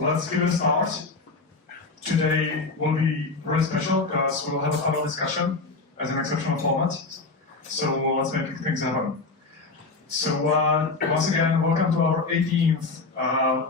let's give it a start. Today will be very special because we'll have a panel discussion as an exceptional format. So let's make things happen. So once again, welcome to our 18th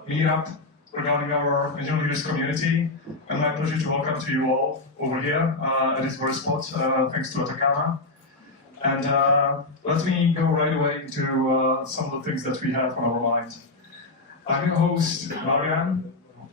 meetup regarding our engineering leaders community. And my pleasure to welcome to you all over here at this very spot, thanks to Atacama. And let me go right away into some of the things that we have on our mind. I'm your host, Marian.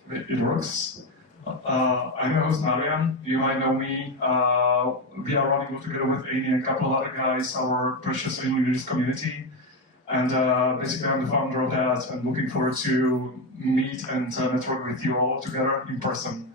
It works. I'm your host, Marian. You might know me. We are running together with Amy and a couple of other guys, our precious engineering leaders community. And basically, I'm the founder of that and looking forward to meet and network with you all together in person.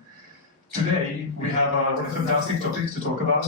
Today, we have a really fantastic topic to talk about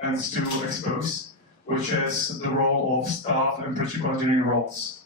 and to expose, which is the role of staff and principal engineering roles.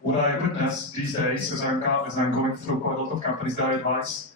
What I witness these days, as I'm going through quite a lot of companies that I advise,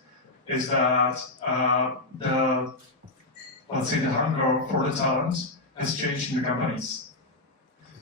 is that the hunger for the talent has changed in the companies.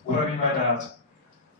What I mean by that,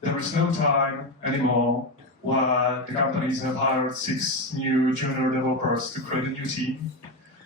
there is no time anymore where the companies have hired 6 new junior developers to create a new team.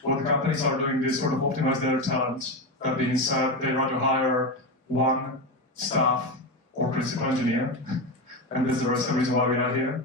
What the companies are doing is sort of optimize their talent. That being said, they rather hire 1 staff or principal engineer, and that's the reason why we are here.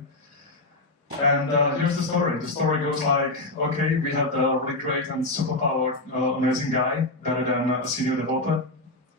And here's the story. The story goes like, okay, we have the really great and superpowered, amazing guy, better than a senior developer,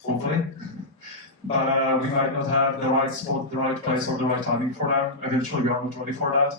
hopefully. But we might not have the right spot, the right place, or the right timing for them. Eventually, we are not ready for that.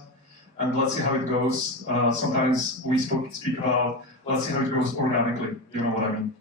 And let's see how it goes. Sometimes we speak about, let's see how it goes organically. You know what I mean?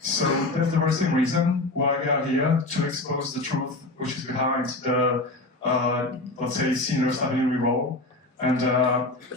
So that's the very same reason why we are here, to expose the truth which is behind the, let's say, senior engineering role. And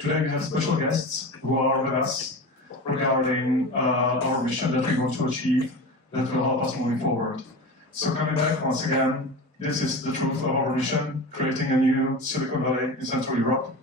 today we have special guests who are with us regarding our mission that we want to achieve that will help us moving forward. So coming back once again, this is the truth of our mission, creating a new Silicon Valley in Central Europe.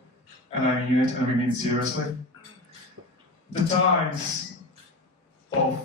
And I mean it, and we mean it seriously. The times of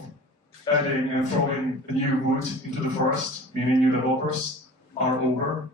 adding and throwing a new wood into the forest, meaning new developers, are over.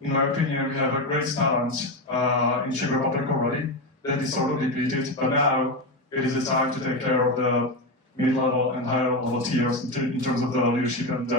In my opinion, we have a great talent in Czech Republic already that is sort of depleted, but now it is the time to take care of the mid-level and higher-level tiers in terms of the leadership and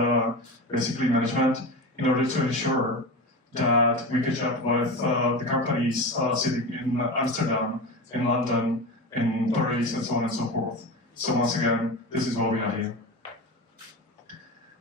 basically management, in order to ensure that we catch up with the companies sitting in Amsterdam, in London, in Paris, and so on and so forth. So once again, this is why we are here.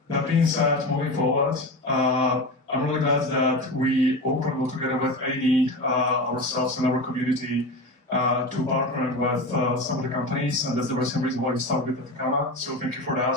That being said, moving forward, I'm really glad that we opened together with Amy, ourselves and our community, to partner with some of the companies, and that's the same reason why we started with Atacama, so thank you for that.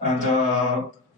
And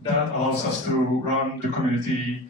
that allows us to run the community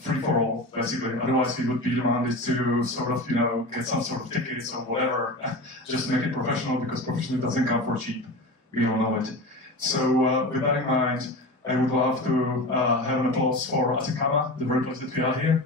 free for all, basically. Otherwise, we would be demanded to sort of, get some sort of tickets or whatever, just make it professional, because professional doesn't come for cheap. We all know it. So with that in mind, I would love to have an applause for Atacama, the very place that we are here.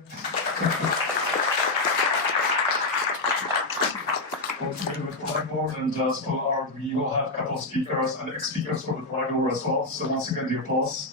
Together with Blackboard and School Art, we will have a couple of speakers and ex-speakers for the Blackboard as well. So once again, the applause.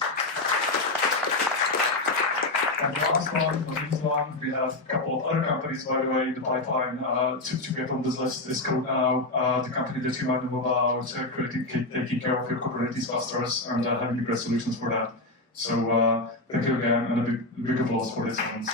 And the last one, the least one, we have a couple of other companies, by the way, in the pipeline to get on this list. Is called now the company that you might know about, taking care of your Kubernetes clusters and having great solutions for that. So thank you again, and a big applause for this one. So.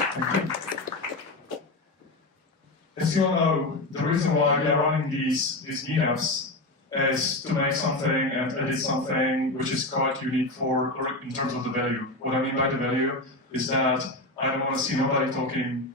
Thank you. As you all know, the reason why we are running these meetups is to make something and edit something which is quite unique in terms of the value. What I mean by the value is that I don't want to see nobody talking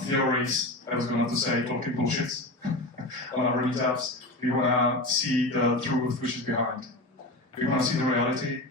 theories, I was going to say talking bullshit on our meetups. We want to see the truth which is behind. We want to see the reality.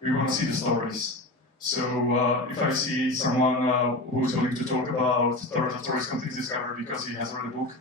We want to see the stories. So if I see someone who's willing to talk about terrorist conflict discovery because he has read a book,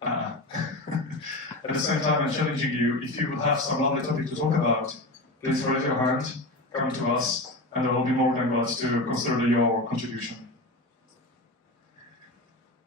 at the same time, I'm challenging you, if you have some lovely topic to talk about, please raise your hand, come to us, and I will be more than glad to consider your contribution.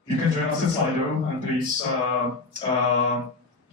You can join us at Slido, and please,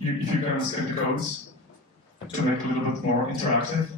if you can scan the codes to make it a little bit more interactive.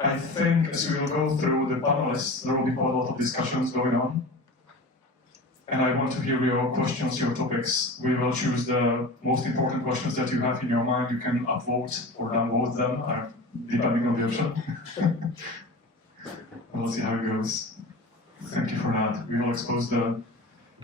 I think as we will go through the panelists, there will be quite a lot of discussions going on. And I want to hear your questions, your topics. We will choose the most important questions that you have in your mind. You can upvote or downvote them, depending on the option. We'll see how it goes. Thank you for that. We will expose the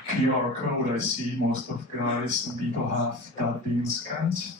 QR code. I see most of guys and people have that being scanned.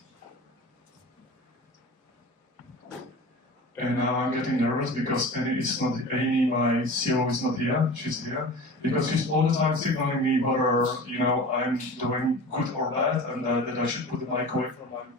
And now I'm getting nervous because Amy, my CEO, is not here. She's here because she's all the time signaling me whether I'm doing good or bad, and that I should put the mic away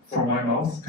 from my mouth.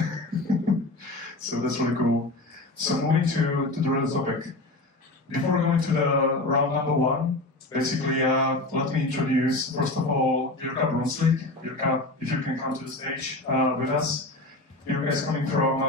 So that's really cool. So moving to the real topic. Before going to the round number one, basically let me introduce first of all Jirka Brunslik. Jirka, if you can come to the stage with us. Jirka is coming from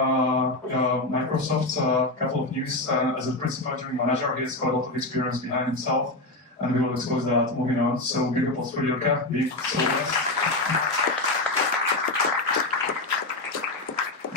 Microsoft, a couple of years as a principal engineering manager. He has quite a lot of experience behind himself, and we will expose that moving on. So big applause for Jirka.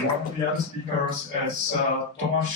One of the other speakers is Tomáš,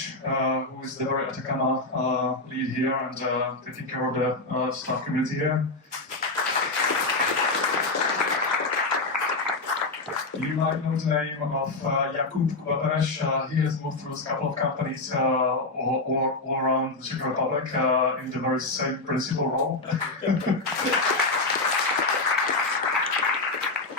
who is the very Atacama lead here and taking care of the staff community here. You might know the name of Jakub Kubataneš. He has moved through a couple of companies all around the Czech Republic in the very same principal role.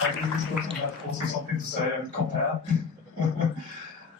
I think this person has also something to say and compare.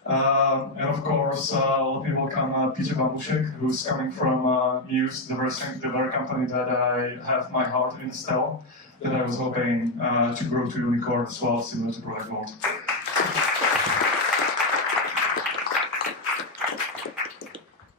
And of course, let me welcome Peter Babušek, who's coming from Muse, the very company that I have my heart in still, that I was hoping to grow to unicorn as well, similar to Project Board.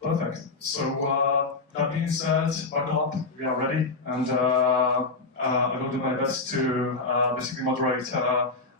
Perfect. So that being said, buckle up, we are ready, and I will do my best to basically moderate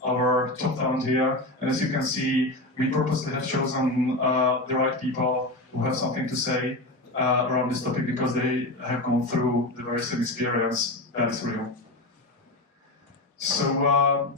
our top talent here. And as you can see, we purposely have chosen the right people who have something to say around this topic because they have gone through the very same experience that is real. So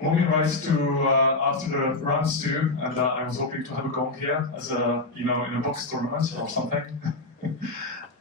moving right to after the rounds two, and I was hoping to have a gong here as a in a box tournament or something.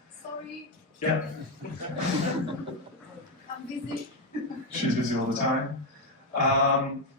Sorry. Yeah. I'm busy. She's busy all the time.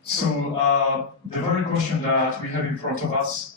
So the very question that we have in front of us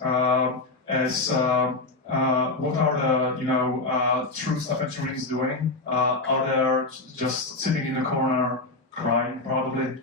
is what are the true staff engineers doing? Are they just sitting in a corner crying probably,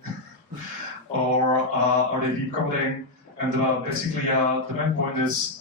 or are they deep coding? And basically the main point is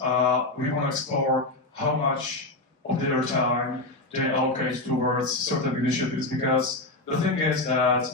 we want to explore how much of their time they allocate towards certain initiatives, because the thing is that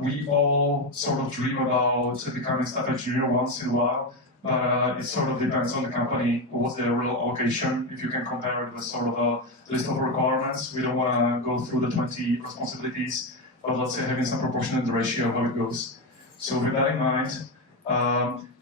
we all sort of dream about becoming staff engineer once in a while, but it sort of depends on the company, what's their real allocation. If you can compare it with sort of a list of requirements, we don't want to go through the 20 responsibilities, but let's say having some proportion in the ratio of how it goes. So with that in mind,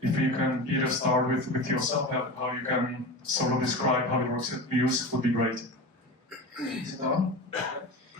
if you can either start with yourself, how you can sort of describe how it works at Muse would be great. Is it on?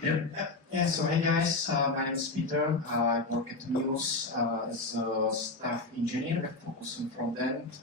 Yeah. Yeah, so hey guys, my name is Peter. I work at Muse as a staff engineer focusing front end.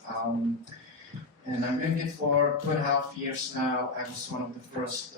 And I'm doing it for 2.5 years now. I was one of the first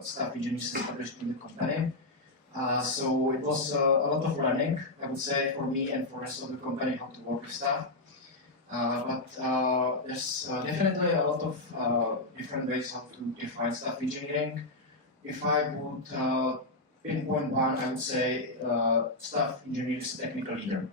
staff engineers established in the company. So it was a lot of learning, I would say, for me and for the rest of the company, how to work with staff. But there's definitely a lot of different ways how to define staff engineering. If I would pinpoint one, I would say staff engineer is a technical leader.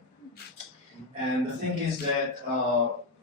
And the thing is that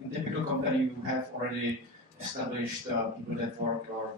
in typical company you have already established people that work or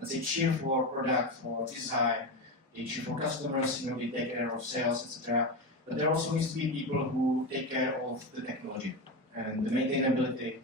let's say cheer for product, for design, they cheer for customers, they take care of sales, etc. But there also needs to be people who take care of the technology and the maintainability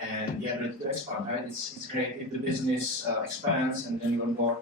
and the ability to expand, right? It's great if the business expands and then you onboard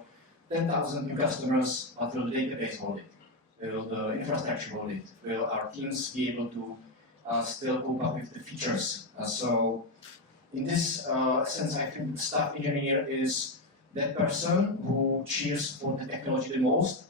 10,000 new customers, but will the database hold it? Will the infrastructure hold it? Will our teams be able to still cope up with the features? So in this sense, I think the staff engineer is that person who cheers for the technology the most.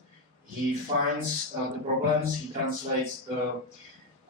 He finds the problems, he translates the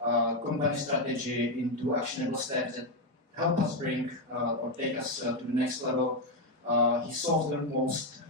company strategy into actionable steps that help us bring or take us to the next level. He solves the most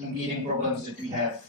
impeding problems that we have.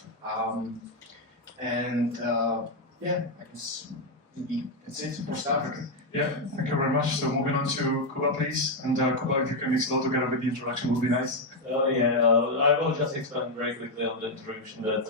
Yeah, I guess maybe that's it for start. Yeah, thank you very much. So moving on to Kuba, please. And Kuba, if you can mix it all together with the introduction, would be nice. I will just expand very quickly on the introduction that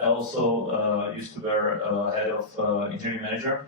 I also used to wear head of engineering manager,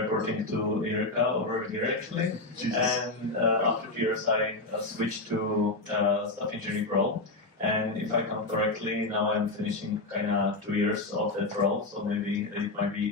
reporting to Irka over here actually. Jesus. And after 2 years, I switched to staff engineering role. And if I count correctly, now I'm finishing kind of 2 years of that role, so maybe it might be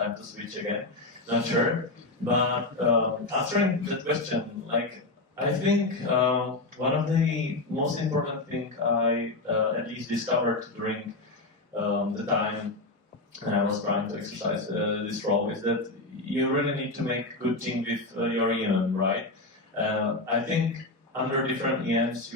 time to switch again. Not sure. But answering that question, like, I think one of the most important things I at least discovered during the time I was trying to exercise this role is that you really need to make good team with your EM, right? I think under different EMs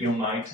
you might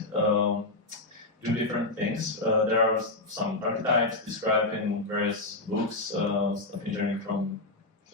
do different things. There are some archetypes described in various books. Stuff engineering from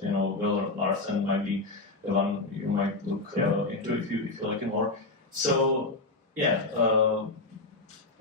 Will Larson might be the one you might look into if you like it more. So yeah,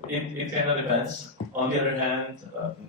it kind of depends. On the other hand,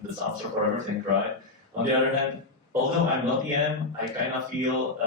this answer for everything, right? On the other hand, although I'm not EM, I kind of feel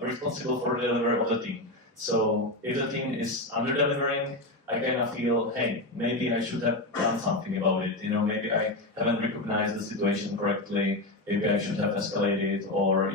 responsible for the delivery of the team. So if the team is under-delivering, I kind of feel, hey, maybe I should have done something about it. Maybe I haven't recognized the situation correctly. Maybe I should have escalated or,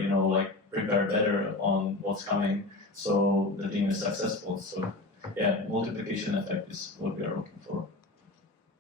prepare better on what's coming so the team is successful. So yeah, multiplication effect is what we are looking for.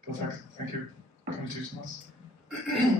Perfect, thank you. Come to Thomas.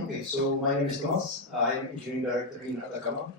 Okay, so my name is Thomas. I'm engineering director in Atacama.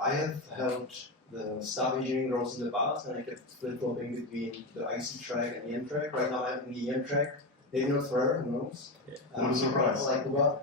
I have held the staff engineering roles in the past, and I kept flip-flopping between the IC track and EM track. Right now I'm in the EM track. Maybe not forever, who knows? What a surprise. Like Kuba.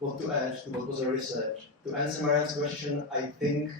What to add to what was already said? To answer Marian's question, I think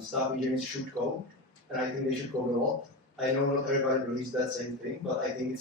staff engineers should code, and I think they should code a lot. I know not everybody believes that same thing, but I think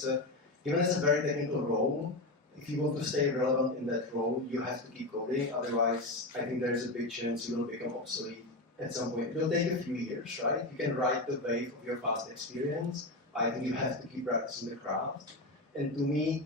given it's a very technical role, if you want to stay relevant in that role, you have to keep coding. Otherwise, I think there's a big chance you will become obsolete at some point. It will take a few years, right? You can ride the wave of your past experience. I think you have to keep practicing the craft. And to me,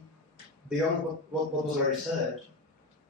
beyond what was already said,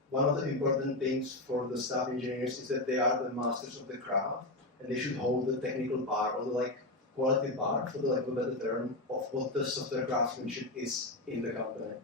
one of the important things for the staff engineers is that they are the masters of the craft, and they should hold the technical bar, or the quality bar, for the lack of a better term, of what the software craftsmanship is in the company.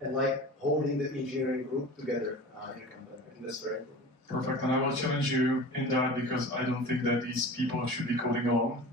And holding the engineering group together in a company. I think that's very important. Perfect, and I will challenge you in that because I don't think that these people should be coding alone.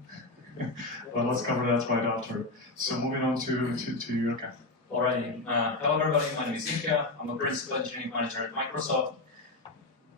But let's cover that right after. So moving on to Jurka. Alrighty. Hello everybody, my name is Jurka. I'm a principal engineering manager at Microsoft.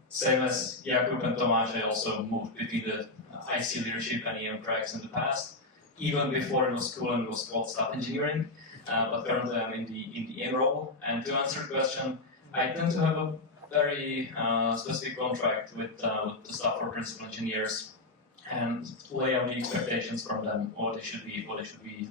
Same as Jakub and Tomáš, I also moved between the IC leadership and EM tracks in the past, even before it was cool and it was called staff engineering. But currently I'm in the EM role. And to answer the question, I tend to have a very specific contract with the staff or principal engineers and lay out the expectations from them, what they should be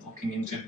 looking into.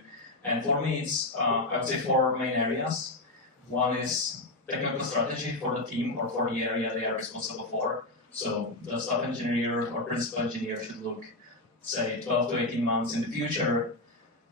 And for me, it's I would say 4 main areas. One is technical strategy for the team or for the area they are responsible for. So the staff engineer or principal engineer should look, say, 12 to 18 months in the future,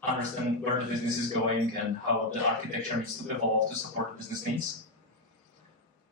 understand where the business is going and how the architecture needs to evolve to support the business needs.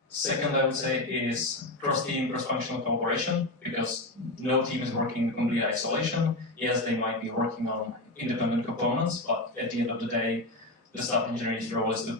Second, I would say, is cross-team, cross-functional cooperation, because no team is working in complete isolation. Yes, they might be working on independent components, but at the end of the day, the staff engineering's role is to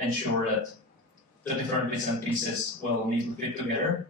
ensure that the different bits and pieces will need to fit together.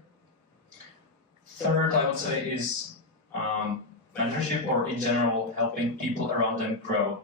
Third, I would say, is mentorship, or in general, helping people around them grow.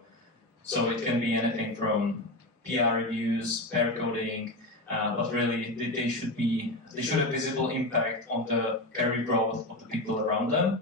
So it can be anything from PR reviews, pair coding, but really they should have visible impact on the career growth of the people around them.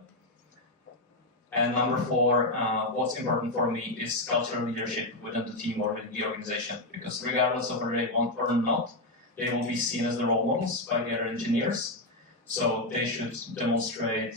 And number 4, what's important for me is cultural leadership within the team or within the organization, because regardless of whether they want or not, they will be seen as the role models by the other engineers. So they should demonstrate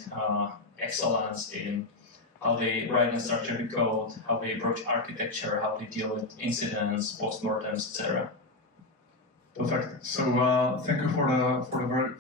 excellence in how they write and structure the code, how they approach architecture, how they deal with incidents, postmortems, etc. Perfect. So thank you for the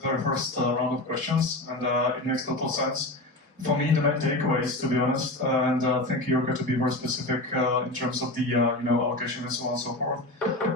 very first round of questions, and it makes total sense. For me, the main takeaways, to be honest, and thank you, Jurka, to be more specific in terms of the allocation and so on and so forth.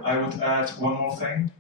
I would add one more thing,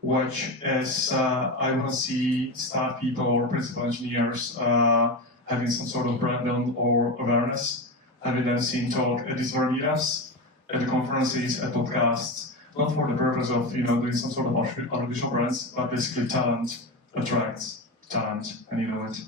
which is I want to see staff people or principal engineers having some sort of brand build or awareness, having them seen talk at these very meetups, at the conferences, at podcasts, not for the purpose of doing some sort of artificial brands, but basically talent attracts talent, and you know it.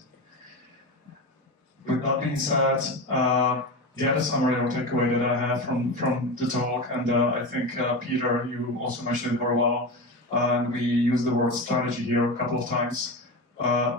With that being said, the other summary or takeaway that I have from the talk, and I think Peter, you also mentioned it very well, and we used the word strategy here a couple of times.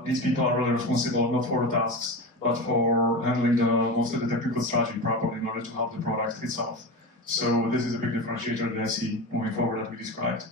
These people are really responsible not for the tasks, but for handling mostly the technical strategy properly in order to help the product itself. So this is a big differentiator that I see moving forward that we described.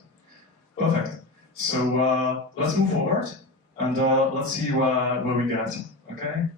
Perfect. So let's move forward and let's see where we get. Okay.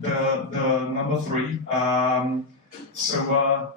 The number 3. So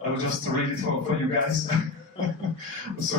I will just read it for you guys. So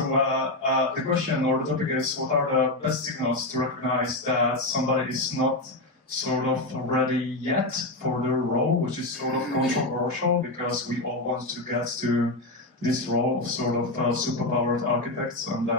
the question or the topic is, what are the best signals to recognize that somebody is not sort of ready yet for the role, which is sort of controversial because we all want to get to this role of sort of superpowered architects and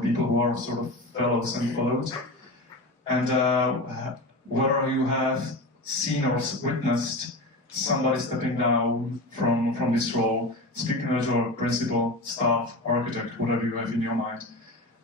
people who are sort of fellows and followed. And whether you have seen or witnessed somebody stepping down from this role, speaking manager, principal, staff, architect, whatever you have in your mind.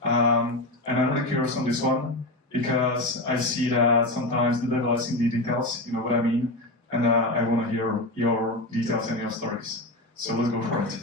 And I'm really curious on this one because I see that sometimes the devil is in the details, you know what I mean? And I want to hear your details and your stories. So let's go for it.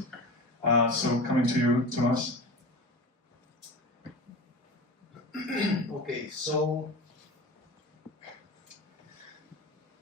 So coming to you, Tomas. Okay, so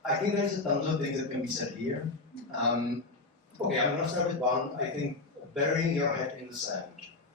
I think there's tons of things that can be said here. Okay, I'm going to start with one. I think burying your head in the sand.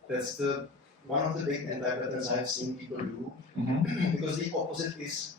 That's one of the big anti-patterns I've seen people do. Mm-hmm. Because the opposite is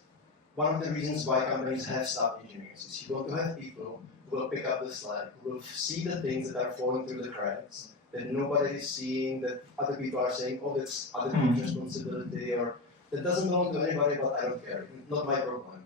one of the reasons why companies have staff engineers. Is you want to have people who will pick up the slack, who will see the things that are falling through the cracks, that nobody is seeing, that other people are saying, oh, that's other people's responsibility, or that doesn't belong to anybody, but I don't care. It's not my problem.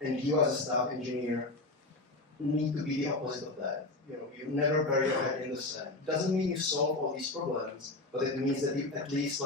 And you as a staff engineer need to be the opposite of that. You never bury your head in the sand. It doesn't mean you solve all these problems, but it means that you at least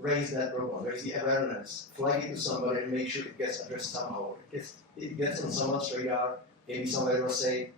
raise that problem, raise the awareness, flag it to somebody and make sure it gets addressed somehow. It gets on someone's radar. Maybe somebody will say,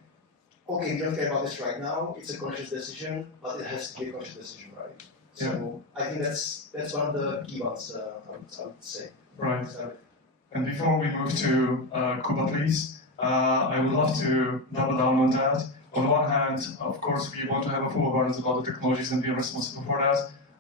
okay, we don't care about this right now, it's a conscious decision, but it has to be a conscious decision, right? So I think that's one of the key ones, I would say. Right. And before we move to Kuba, please, I would love to double down on that. On the one hand, of course, we want to have a full awareness about the technologies and be responsible for that.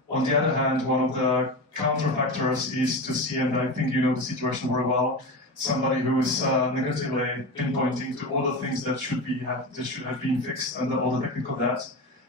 On the other hand, one of the counter factors is to see, and I think you know the situation very well, somebody who is negatively pinpointing to all the things that should have been fixed and all the technical debt,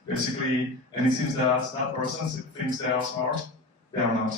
basically, and it seems that that person thinks they are smart, they are not.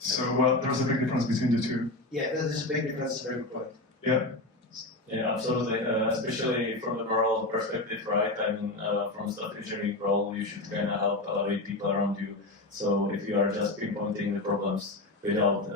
So there's a big difference between the two. Yeah, there's a big difference, very good point. Yeah. Yeah, absolutely. Especially from the moral perspective, right? I mean, from staff engineering role, you should kind of help elevate people around you. So if you are just pinpointing the problems without,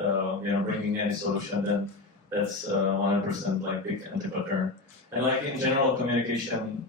bringing any solution, then that's 100% like big anti-pattern. And like in general, communication,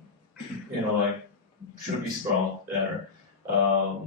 should be strong there. I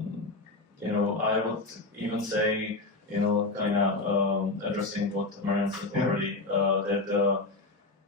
would even say, addressing what Marian said already, that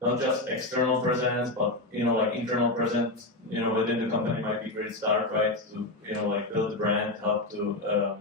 not just external presence, but internal presence, within the company might be a great start, right? To build the brand, help to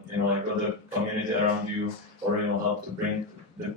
build the community around you, or help to bring the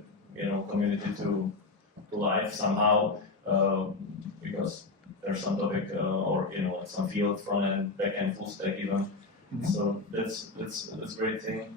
community to life somehow, because there's some topic or some field, front end, back end, full stack even. So that's a great thing.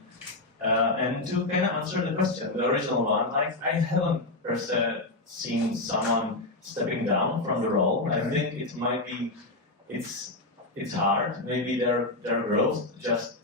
And to kind of answer the question, the original one, I haven't per se seen someone stepping down from the role. I think it might be, it's hard. Maybe their growth just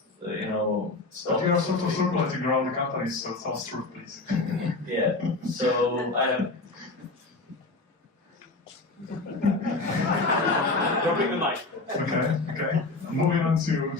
stopped. But you are sort of circulating around the company, so tell us true, please. Yeah. So Dropping the mic. Okay. Moving on to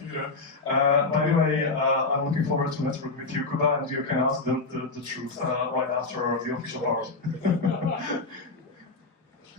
Peter. By the way, I'm looking forward to network with you, Kuba, and you can ask the truth right after the official part.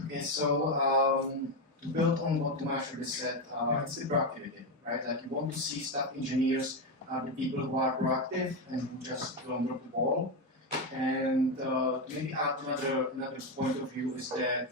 Okay, so to build on what Tomasz already said, it's the proactivity, right? Like you want to see staff engineers are the people who are proactive and who just don't drop the ball. And to maybe add another point of view is that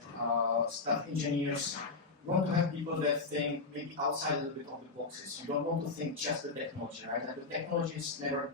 staff engineers want to have people that think maybe outside a little bit of the boxes. You don't want to think just the technology, right? Like the technology is never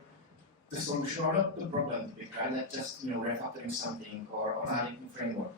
the solution or not the problem, right? Like just refactoring something or adding a framework.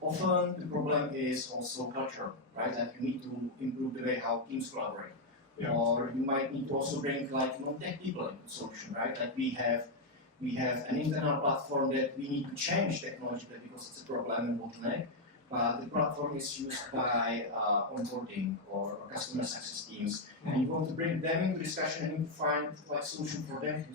Often the problem is also culture, right? Like you need to improve the way how teams collaborate. Yeah. Or you might need to also bring like non-tech people into the solution, right? Like we have an internal platform that we need to change technology because it's a problem and bottleneck, but the platform is used by onboarding or customer success teams, and you want to bring them into discussion and you find like solution for them to do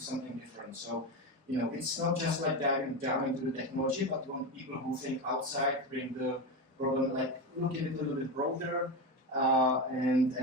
something different. So it's not just like diving down into the technology, but you want people who think outside, bring the problem, like look at it a little bit broader, and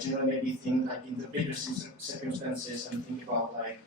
generally maybe think like in the bigger circumstances and think about like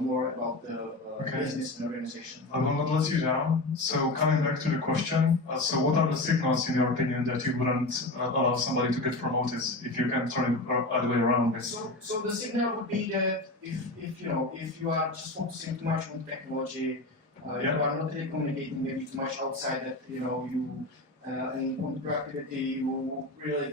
more about the business and organization. I will not let you down. So coming back to the question, so what are the signals in your opinion that you wouldn't allow somebody to get promoted if you can turn it other way around? So the signal would be that if you are just focusing too much on technology, you are not really communicating maybe too much outside that you and on proactivity you really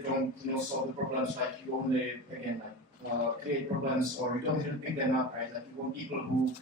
don't solve the problems, like you only again like create problems or you don't really pick them up, right? Like you want people who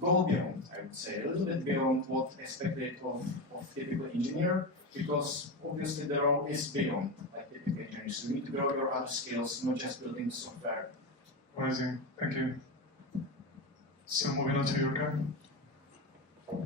go beyond, I would say, a little bit beyond what expected of typical engineer, because obviously the role is beyond like typical engineering. So you need to grow your other skills, not just building software. Amazing, thank you. So moving on to Jurgen.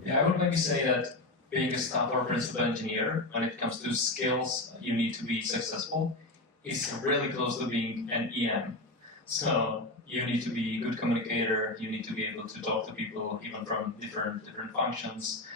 Yeah, I would maybe say that being a staff or principal engineer, when it comes to skills you need to be successful, is really close to being an EM. So you need to be a good communicator, you need to be able to talk to people even from different functions,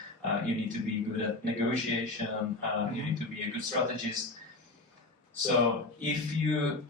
you need to be good at negotiation, you need to be a good strategist. So if you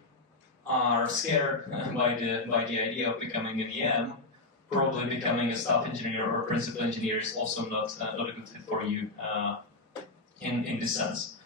are scared by the idea of becoming an EM, probably becoming a staff engineer or principal engineer is also not a good fit for you in this sense.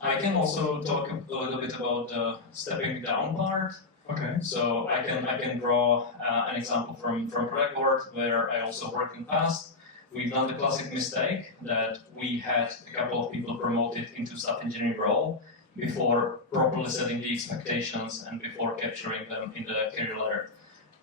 I can also talk a little bit about the stepping down part. Okay. So I can draw an example from product board where I also worked in the past. We've done the classic mistake that we had a couple of people promoted into staff engineering role before properly setting the expectations and before capturing them in the career ladder.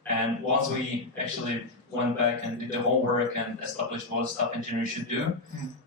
And once we actually went back and did the homework and established what a staff engineer should do,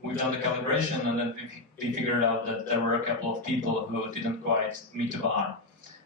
we've done the calibration and then we figured out that there were a couple of people who didn't quite meet the bar.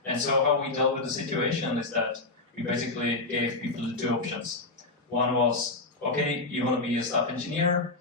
And so how we dealt with the situation is that we basically gave people the two options. One was, okay, you want to be a staff engineer,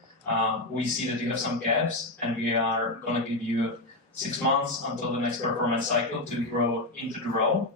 we see that you have some gaps and we are going to give you 6 months until the next performance cycle to grow into the role.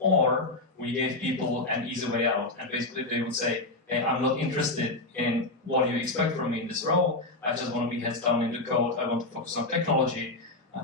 Or we gave people an easy way out and basically they would say, hey, I'm not interested in what you expect from me in this role, I just want to be heads down in the code, I want to focus on technology.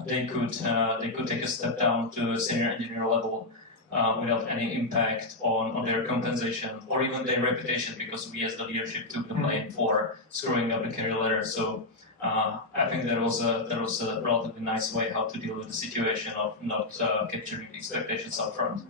They could take a step down to a senior engineer level without any impact on their compensation or even their reputation, because we as the leadership took the blame for screwing up the career ladder. So I think that was a relatively nice way how to deal with the situation of not capturing the expectations up front.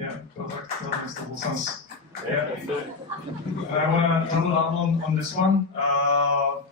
Yeah, perfect. That makes total sense. Yeah. And I want to double down on this one.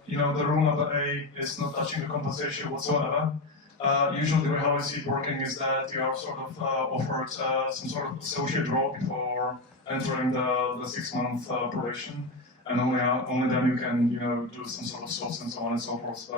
The rule number A is not touching the compensation whatsoever. Usually the way how I see it working is that you are sort of offered some sort of associate role before entering the 6-month probation, and only then you can do some sort of sorts and so on and so forth.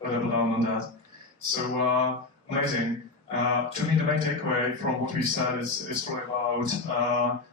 But double down on that. So amazing. To me, the main takeaway from what we said is really about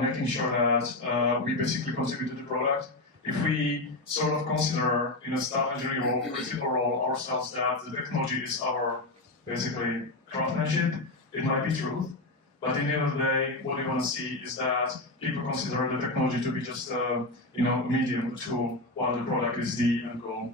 making sure that we basically contribute to the product. If we sort of consider in a staff engineering role, principal role, ourselves that the technology is our basically craftsmanship, it might be truth. But in the end of the day, what we want to see is that people consider the technology to be just a medium, a tool, while the product is the end goal.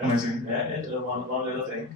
Amazing. Yeah, one little thing.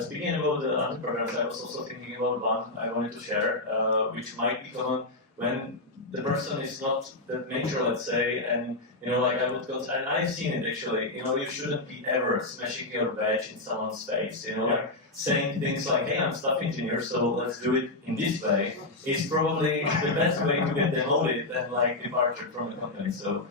Speaking about the entrepreneurs, I was also thinking about one I wanted to share, which might be common when the person is not that major, let's say, and like I would consider, and I've seen it actually. You shouldn't be ever smashing your badge in someone's face. Like saying things like, "Hey, I'm staff engineer, so let's do it in this way," is probably the best way to get demoted and like departure from the company. So.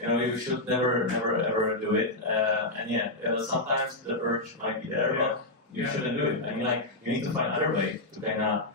You should never ever do it. And sometimes the urge might be there, but you shouldn't do it. I mean, like, you need to find another way to kind of,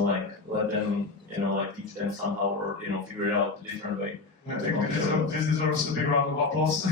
like, let them, like, teach them somehow or, figure it out a different way. I think this deserves a big round of applause.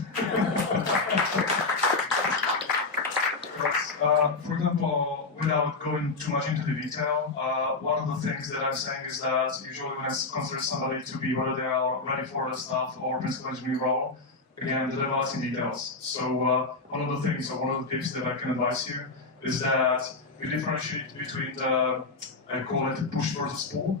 For example, without going too much into the detail, one of the things that I'm saying is that usually when I consider somebody to be whether they are ready for the staff or principal engineering role, again, the devil is in details. So one of the things, or one of the tips that I can advise you is that you differentiate between the, I call it push versus pull.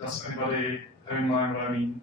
Does anybody have in mind what I mean?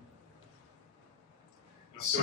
So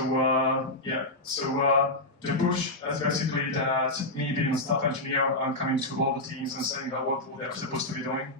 the push is basically that me being a staff engineer, I'm coming to all the teams and saying that what they're supposed to be doing.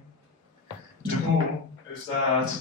The pull is that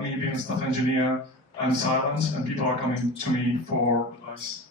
me being a staff engineer, I'm silent and people are coming to me for advice.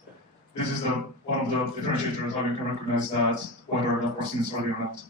This is one of the differentiators how you can recognize that whether that person is ready or not.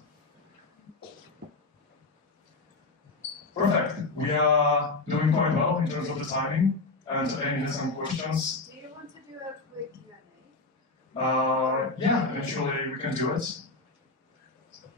Perfect. We are doing quite well in terms of the timing. And Amy has some questions. Do you want to do a quick Q&A? Yeah, eventually we can do it.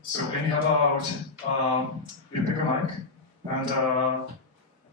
So Amy, how about you pick a mic and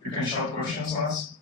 you can shout questions on us.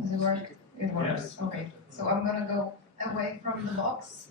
Does it work? It works. Yes. Okay. So I'm gonna go away from the box.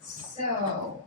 So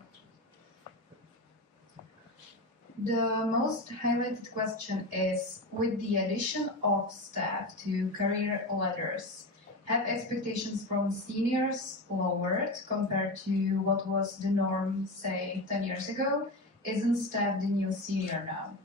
the most highlighted question is, with the addition of staff to career ladders, have expectations from seniors lowered compared to what was the norm, say, 10 years ago? Isn't staff the new senior now?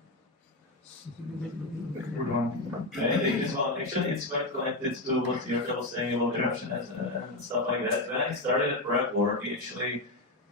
Good one. I think this one, actually, it's quite connected to what Jurka was saying about direction and stuff like that. When I started at Prague Work,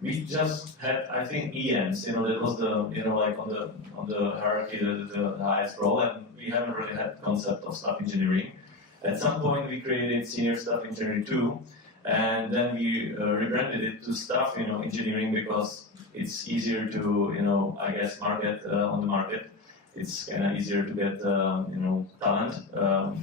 we just had, I think, EMs, that was the, like on the hierarchy, the highest role, and we haven't really had concept of staff engineering. At some point, we created senior staff engineering too, and then we rebranded it to staff, engineering, because it's easier to, I guess, market on the market. It's kind of easier to get, talent,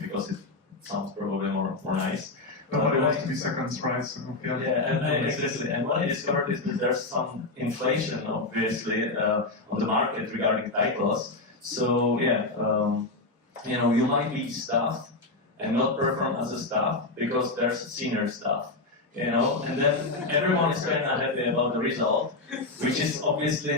because it sounds probably more nice. Nobody wants to be seconds, right? So, exactly. And what I discovered is that there's some inflation, obviously, on the market regarding titles. So, you might be staff and not perform as a staff because there's senior staff, and then everyone is kind of happy about the result, which is obviously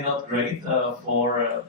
not great for,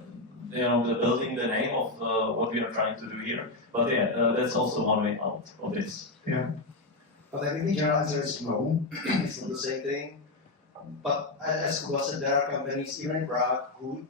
the building the name of what we are trying to do here. But that's also one way out of this. Yeah. But I think the general answer is no. It's not the same thing. But as Kuba said, there are companies, even in Prague, who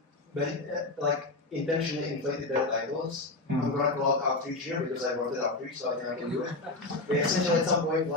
intentionally inflated their titles. I'm going to call out outreach here because I worked at outreach, so I think I can do it. They essentially at some point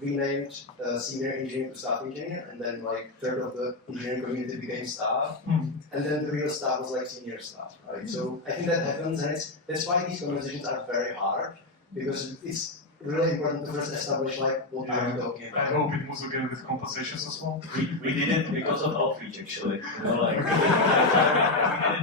renamed senior engineer to staff engineer, and then third of the engineering community became staff, and then the real staff was senior staff, right? So I think that happens, and that's why these conversations are very hard, because it's really important to first establish what are we talking about. I hope it moves again with compensations as well. We did it because of outreach, actually. We did it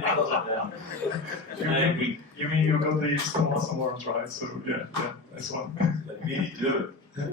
because of them. You mean you got the stimulus awards, right? So yeah, that's one. We need to do it.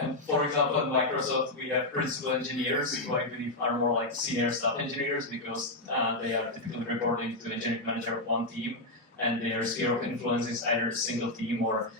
And for example, at Microsoft, we have principal engineers who I believe are more like senior staff engineers because they are typically reporting to the engineering manager of one team, and their sphere of influence is either a single team or,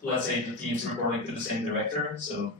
let's say, the teams reporting to the same director. So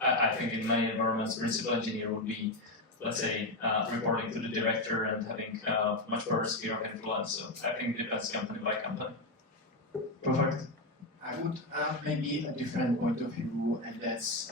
I think in many environments, principal engineer would be, let's say, reporting to the director and having much broader sphere of influence. So I think it depends company by company. Perfect. I would have maybe a different point of view, and that's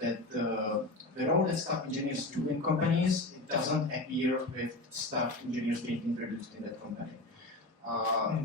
that the role that staff engineers do in companies, it doesn't appear with staff engineers being introduced in that company.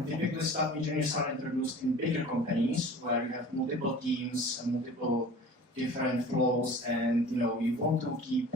Typically, staff engineers are introduced in bigger companies where you have multiple teams and multiple different flows, and you want to keep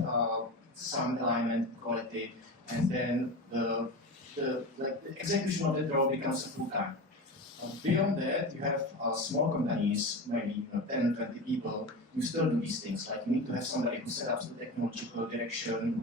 some alignment quality, and then the execution of the role becomes a full time. Beyond that, you have small companies, maybe 10, 20 people. You still do these things. Like you need to have somebody who sets up the technological direction,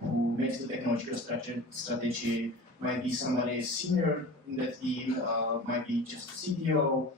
who makes the technological strategy. Might be somebody senior in that team, might be just a CTO.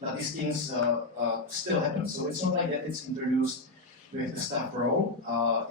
But these things still happen. So it's not like that it's introduced with the staff role.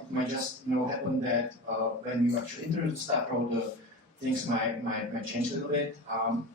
It might just happen that when you actually introduce the staff role, the things might change a little bit.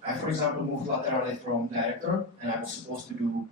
I, for example, moved laterally from director, and I was supposed to do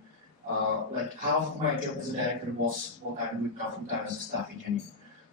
like half of my job as a director was what I'm doing now full time as a staff engineer.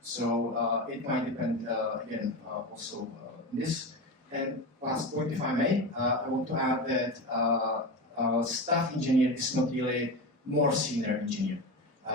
So it might depend again also this. And last point, if I may, I want to add that staff engineer is not really more senior engineer.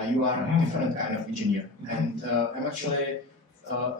You are a different kind of engineer, and I'm actually.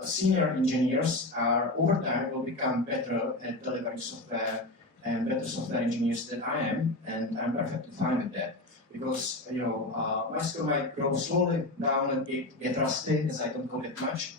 Senior engineers are over time will become better at delivering software and better software engineers than I am, and I'm perfectly fine with that because my skill might grow slowly down and get rusty as I don't code it much,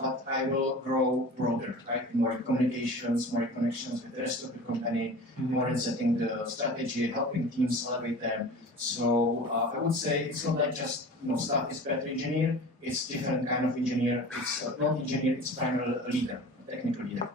but I will grow broader, right? More communications, more connections with the rest of the company, more in setting the strategy, helping teams elevate them. So I would say it's not like just staff is better engineer. It's different kind of engineer. It's not engineer. It's primarily a leader, a technical leader.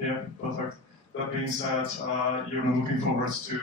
Yeah, perfect. That means that you're not looking forward to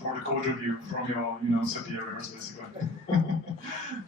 for the code review from your superiors, basically.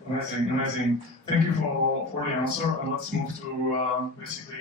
Amazing. Thank you for the answer. And let's move to basically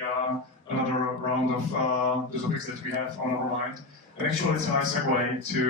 another round of the topics that we have on our mind. And actually, it's a nice segue to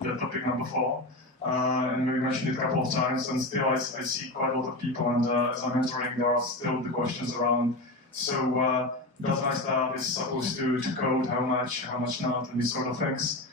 the topic number 4. And we mentioned it a couple of times, and still I see quite a lot of people, and as I'm entering, there are still the questions around. So, does my staff is supposed to code, how much not, and these sort of things.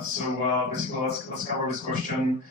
So basically, let's cover this question,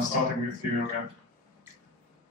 starting with you, okay?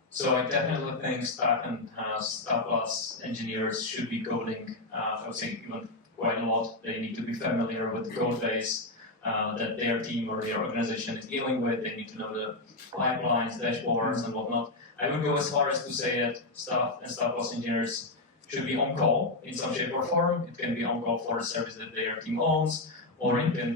So I definitely think staff and staff plus engineers should be coding. I would say even quite a lot. They need to be familiar with the code base that their team or their organization is dealing with. They need to know the pipelines, dashboards, and whatnot. I would go as far as to say that staff and staff plus engineers should be on call in some shape or form. It can be on call for a service that their team owns, or it can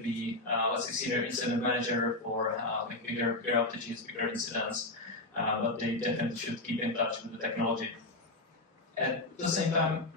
be, let's say, senior incident manager for like bigger outages, bigger incidents. But they definitely should keep in touch with the technology. At the same time,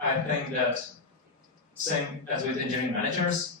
I think that same as with engineering managers,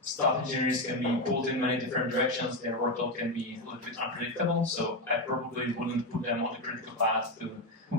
staff engineers can be pulled in many different directions. Their workload can be a little bit unpredictable, so I probably wouldn't put them on the critical path to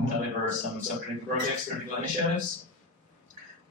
deliver some critical projects, critical initiatives.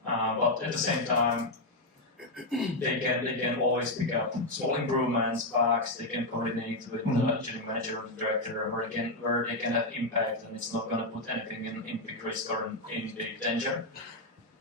But at the same time, they can always pick up small improvements, bugs. They can coordinate with the engineering manager or the director, where they can have impact, and it's not going to put anything in big risk or in big danger.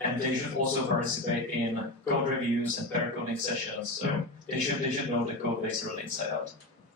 And they should also participate in code reviews and pair coding sessions. So they should know the code base really inside out.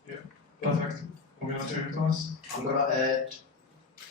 Yeah, perfect. Moving on to you, Thomas. I'm gonna add,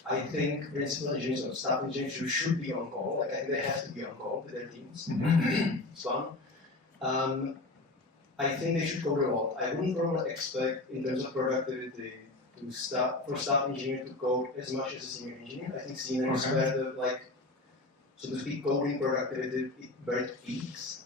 I think principal engineers or staff engineers should be on call. Like I think they have to be on call with their teams. It's one. I think they should code a lot. I wouldn't probably expect in terms of productivity for staff engineer to code as much as a senior engineer. I think seniors where the so to speak, coding productivity where it peaks.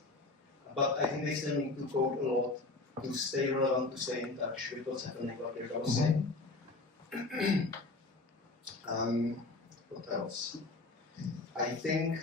But I think they still need to code a lot to stay relevant, to stay in touch with what's happening, what they're saying. What else? I think,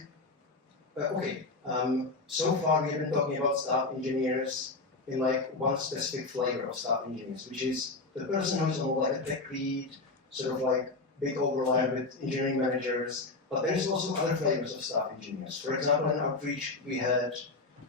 so far we have been talking about staff engineers in like one specific flavor of staff engineers, which is the person who's on like a tech lead, sort of like big overlap with engineering managers. But there is also other flavors of staff engineers. For example, in Outreach, we had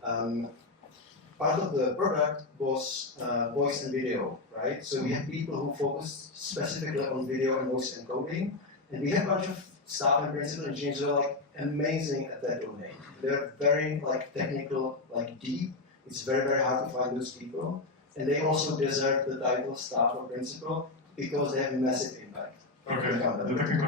part of the product was voice and video, right? So we have people who focus specifically on video and voice encoding, and we have a bunch of staff and principal engineers who are like amazing at that domain. They're very like technical, like deep. It's very, very hard to find those people, and they also deserve the title staff or principal because they have massive impact. Okay, the technical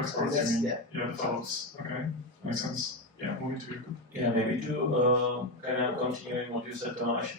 experts, you mean? Yeah. The fellows. Okay, makes sense. Yeah, moving to you. Yeah, maybe to kind of continuing what you said, Tomasz,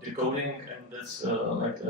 the coding, and that's like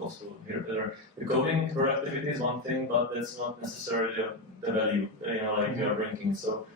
also here better. The coding productivity is one thing, but that's not necessarily the value, you're bringing. So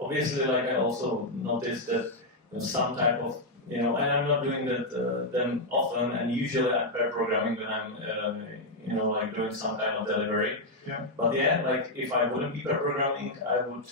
obviously, like I also noticed that some type of and I'm not doing that them often, and usually I'm pair programming when I'm doing some kind of delivery. Yeah. But yeah, like if I wouldn't be pair programming, I would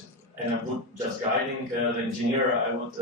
just guiding the engineer, I would,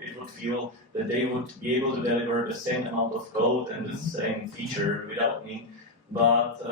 it would feel that they would be able to deliver the same amount of code and the same feature without me. But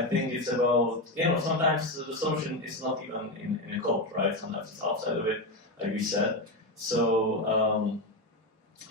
I think it's about, sometimes the solution is not even in the code, right? Sometimes it's outside of it, like we said. So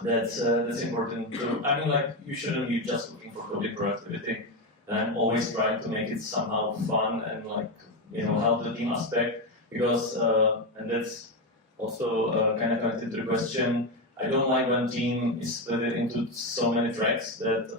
that's important too. I mean, like, you shouldn't be just looking for coding productivity. And I'm always trying to make it somehow fun and help the team aspect. Because, and that's also kind of connected to the question, I don't like when team is split into so many tracks that,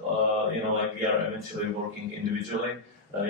we are eventually working individually, that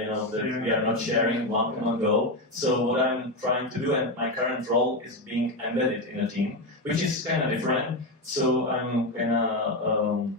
we are not sharing one common goal. So what I'm trying to do, and my current role is being embedded in a team, which is kind of different. So I'm kind of,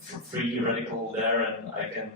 free radical there, and I can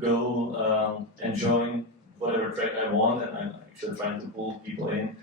go and join whatever track I want, and I'm actually trying to pull people in,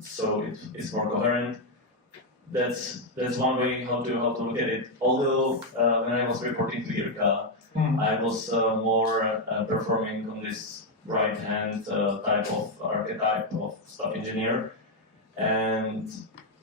so it's more coherent. That's one way how to look at it. Although when I was reporting to Jirka, I was more performing on this right-hand type of archetype of staff engineer, and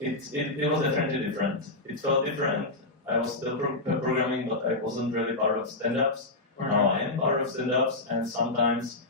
it was definitely different. It felt different. I was still programming, but I wasn't really part of stand-ups. Now I am part of stand-ups, and sometimes,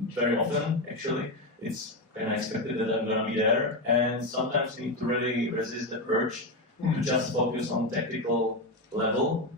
very often actually, it's kind of expected that I'm gonna be there, and sometimes you need to really resist the urge to just focus on technical level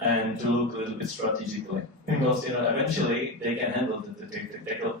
and to look a little bit strategically. Because eventually they can handle the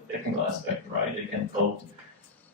technical aspect, right? They can code,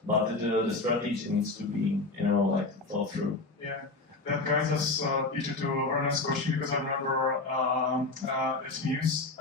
but the strategy needs to be thought through. Yeah. That guides us, Peter, to our next question, because I remember at Muse,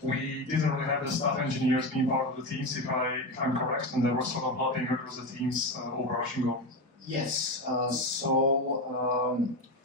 we didn't really have the staff engineers being part of the teams, if I'm correct, and they were sort of helping across the team's overarching goals. Yes,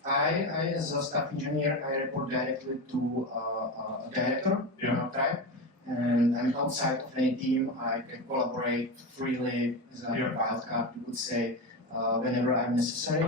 I, as a staff engineer, I report directly to a director in our tribe, and I'm outside of any team. I can collaborate freely as a wildcard, you would say, whenever I'm necessary.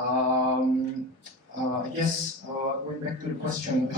I guess going back to the question,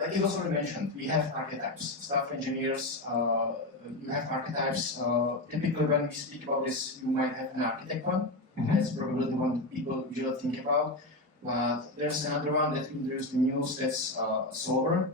like it was already mentioned, we have archetypes. Staff engineers, you have archetypes. Typically, when we speak about this, you might have an architect one. That's probably the one that people usually think about. But there's another one that we introduced in news. That's a solver,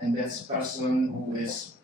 and that's a person who is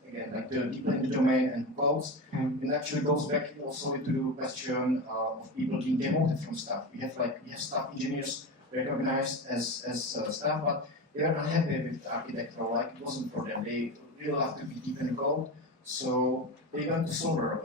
deeply in the domain and who codes. And actually goes back also into the question of people being demoted from staff. We have staff engineers recognized as staff, but they are unhappy with the architecture. Like it wasn't for them. They really have to be deep in the code, so they went to solver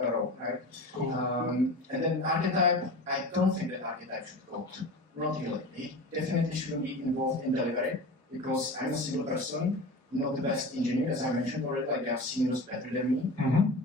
role, right? Cool. And then archetype, I don't think that archetype should code. Not really. They definitely shouldn't be involved in delivery, because I'm a single person, not the best engineer, as I mentioned already. Like there are seniors better than me.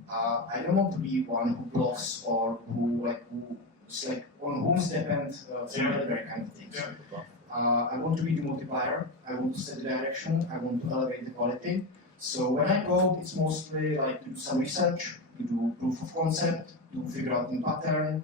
I don't want to be one who blocks or who's on whom's depend delivery kind of things. I want to be the multiplier. I want to set the direction. I want to elevate the quality. So when I code, it's mostly like to do some research, to do proof of concept, to figure out new pattern,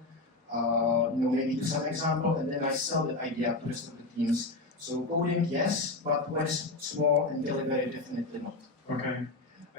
maybe do some example, and then I sell that idea to the rest of the teams. So coding, yes, but very small, and delivery, definitely not. Okay.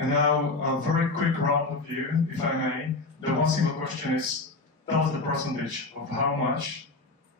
And now a very quick round of you, if I may. The one single question is, tell us the percentage of how much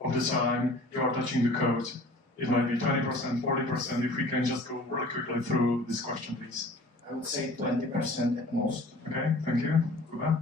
of the time you are touching the code. It might be 20%, 40%, if we can just go really quickly through this question, please. I would say 20% at most. Okay, thank you. Kuba?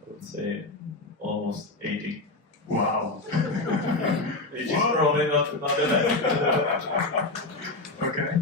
I would say almost 80. Wow. Which is probably not the best. Okay.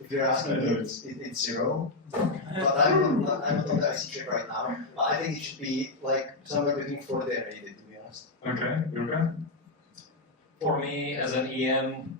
If you're asking me, it's 0. But I'm not on the IC check right now. But I think it should be like somewhere between 40 and 80, to be honest. Okay, Jurgen? For me, as an EM,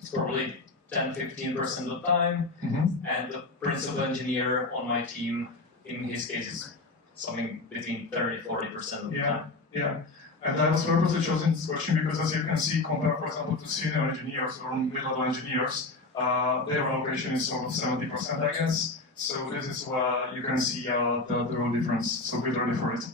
it's probably 10-15% of the time, and the principal engineer on my team in his case, it's something between 30-40% of the time. Yeah. And I was purposely choosing this question because, as you can see, compared, for example, to senior engineers or mid-level engineers, their allocation is sort of 70%, I guess. So this is where you can see the real difference. So get ready for it.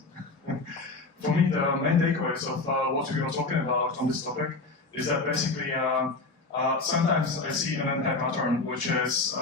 For me, the main takeaways of what we are talking about on this topic is that basically sometimes I see an anti-pattern, which is,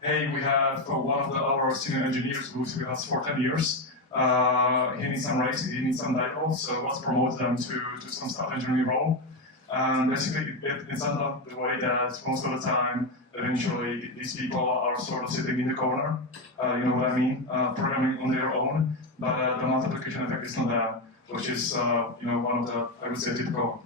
hey, we have one of our senior engineers who's with us for 10 years. He needs some raise, he needs some title, so let's promote them to some staff engineering role. And basically, it's not the way that most of the time, eventually, these people are sort of sitting in the corner, you know what I mean, programming on their own, but the multiplication effect is not there, which is, you know, one of the, I would say, typical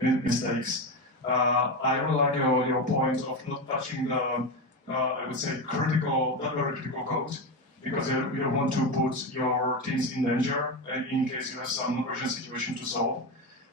mistakes. I really like your point of not touching the, I would say, critical, not very critical code, because you don't want to put your teams in danger in case you have some urgent situation to solve.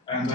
And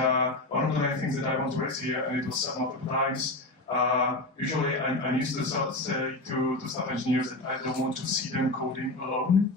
one of the main things that I want to raise here, and it was said multiple times, usually I'm used to say to staff engineers that I don't want to see them coding alone.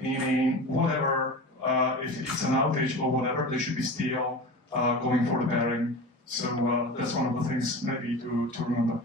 Meaning, whatever, if it's an outage or whatever, they should be still going for the pairing. So that's one of the things maybe to remember.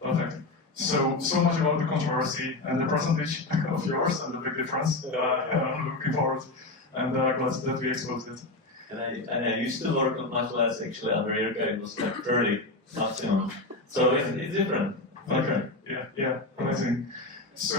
Perfect. So much about the controversy and the percentage of yours and the big difference. I'm looking forward and glad that we exposed it. And I used to work on much less actually under Irka, it was like 30 maximum. So it's different. Okay. Yeah, amazing. So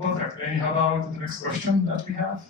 perfect. How about the next question that we have?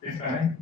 If any?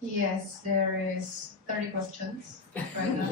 Yes, there is 30 questions right now.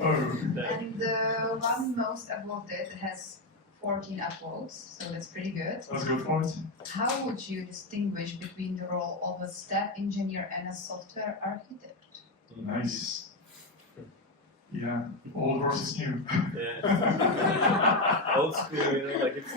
Oh. And the one most upvoted has 14 upvotes, so that's pretty good. That's good for it. How would you distinguish between the role of a staff engineer and a software architect? Nice. Yeah, old versus new. Yeah. Old school, you know, like it's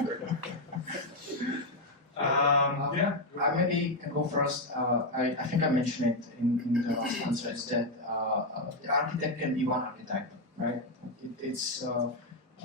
Yeah. I maybe can go first. I think I mentioned it in the last answer, is that the architect can be one archetype, right?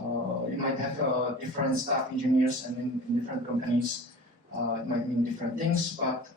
You might have different staff engineers, and in different companies it might mean different things, but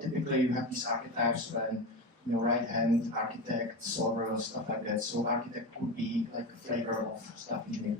typically you have these archetypes when, you know, right-hand architect, solver, stuff like that. So architect could be like a flavor of staff engineer.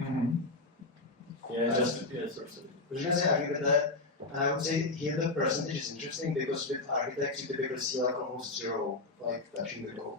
Mm-hmm. yeah, sorry. I was going to say, I agree with that. And I would say here the percentage is interesting because with architects you typically see like almost zero, like touching the code.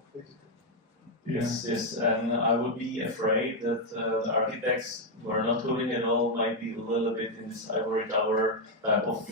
Yes, and I would be afraid that the architects who are not coding at all might be a little bit in this ivory tower type of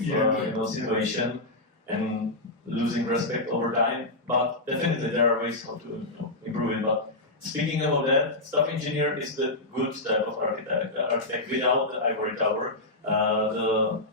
situation and losing respect over time. But definitely there are ways how to improve it. But speaking about that, staff engineer is the good type of architect without the ivory tower. What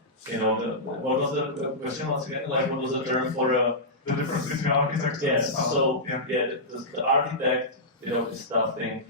was the question once again? Like, what was the term for The difference between architect and yes, staff. so the architect, the staff thing,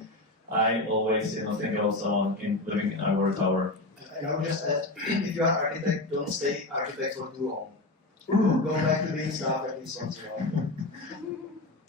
I always think of someone living in our tower. And I would just add, if you are architect, don't stay architect for too long. Go back to being staff at least once in a while.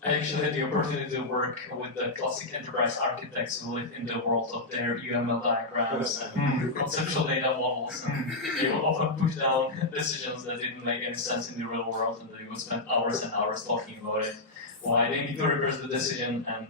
I actually had the opportunity to work with the classic enterprise architects who live in the world of their UML diagrams and conceptual data models. And they would often push down decisions that didn't make any sense in the real world, and they would spend hours and hours talking about it. Why they need to reverse the decision, and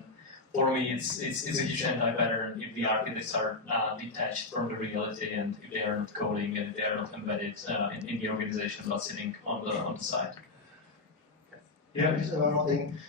for me, it's a huge anti-pattern if the architects are detached from the reality and if they are not coding and they are not embedded in the organization, but sitting on the side. Yeah. Just one more thing.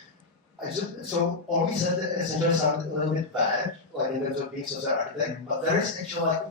So all we said essentially sounded a little bit bad, like in terms of being software architect, but there is actually like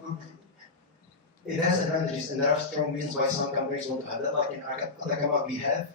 it has advantages, and there are strong reasons why some companies want to have that. Like in Atacama, we have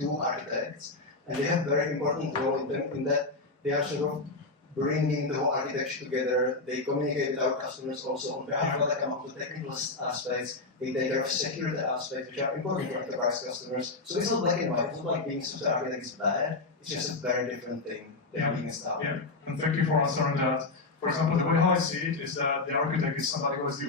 two architects, and they have very important role in that they are sort of bringing the whole architecture together. They communicate with our customers also on behalf of Atacama on the technical aspects. They take care of security aspects, which are important for enterprise customers. So it's not black and white. It's not like being a software architect is bad. It's just a very different thing than being a staff. Yeah, and thank you for answering that. For example, the way how I see it is that the architect is somebody who has the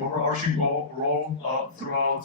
overarching role throughout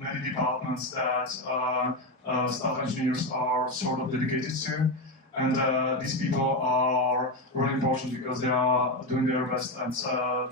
many departments that staff engineers are sort of dedicated to. And these people are really important because they are doing their best and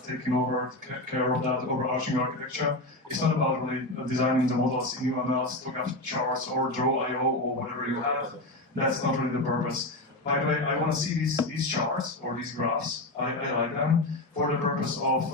taking over care of that overarching architecture. It's not about really designing the models in UML, stock up charts, or draw IO, or whatever you have. That's not really the purpose. By the way, I want to see these charts or these graphs. I like them for the purpose of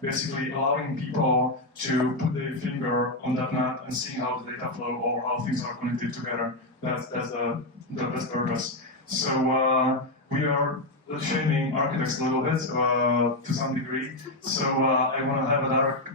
basically allowing people to put their finger on that map and seeing how the data flow or how things are connected together. That's the best purpose. So we are shaming architects a little bit to some degree. So I want to have a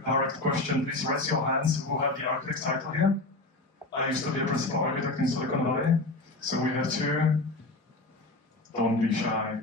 direct question. Please raise your hands who have the architect title here. I used to be a principal architect in Silicon Valley. So we have two. Don't be shy.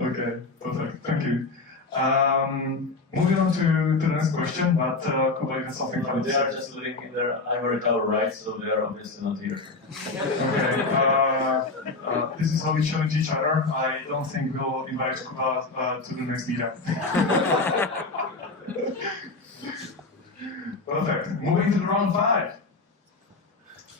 Okay, perfect. Thank you. Moving on to the next question, but Kuba, you had something funny to They say. are just living in their ivory tower, right? So they are obviously not here. Okay, this is how we challenge each other. I don't think we'll invite Kuba to the next meetup. Perfect. Moving to the round 5.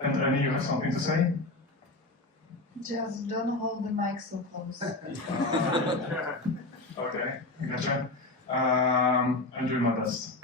And Annie, you have something to say? Just don't hold the mic so close. Okay, I gotcha. I'm doing my best.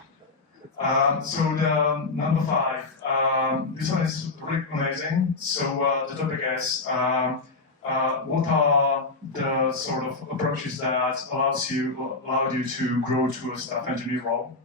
So the number 5, this one is really amazing. So the topic is, what are the sort of approaches that allowed you to grow to a staff engineer role?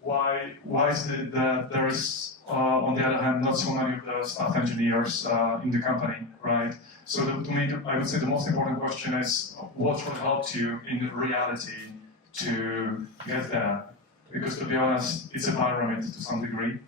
Why is it that there is, on the other hand, not so many of the staff engineers in the company, right? So to me, I would say the most important question is what would help you in reality to get there? Because to be honest, it's a pyramid to some degree,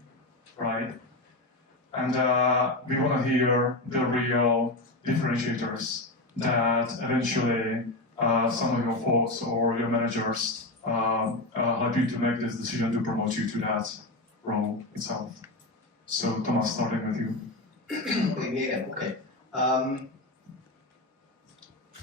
right? And we want to hear the real differentiators that eventually some of your folks or your managers help you to make this decision to promote you to that role itself. So Thomas, starting with you. Okay, me again. Okay.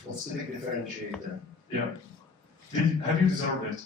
What's the big differentiator? Yeah. Have you deserved it?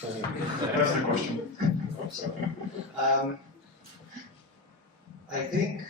That's the question. I think.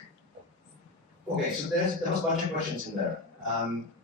Okay, so there was a bunch of questions in there.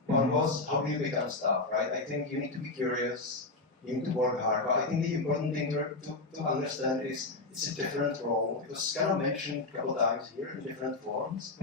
One was how do you become staff, right? I think you need to be curious, you need to work hard. But I think the important thing to understand is it's a different role. It was kind of mentioned a couple of times here in different forms.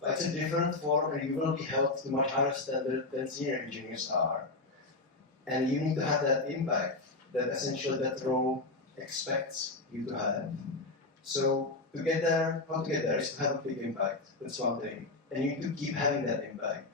But it's a different form, and you will be held to a much higher standard than senior engineers are. And you need to have that impact that essentially that role expects you to have. So to get there, how to get there is to have a big impact. That's one thing. And you need to keep having that impact.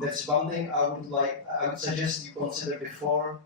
That's one thing I would suggest you consider before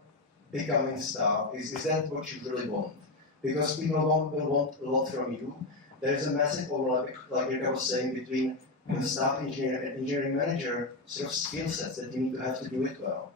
becoming staff. Is that what you really want? Because people will want a lot from you. There is a massive overlap, like Rika was saying, between the staff engineer and engineering manager sort of skill sets that you need to have to do it well.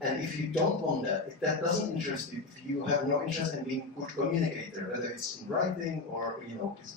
And if you don't want that, if that doesn't interest you, if you have no interest in being a good communicator, whether it's in writing or it's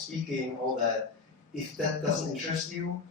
speaking, all that, if that doesn't interest you,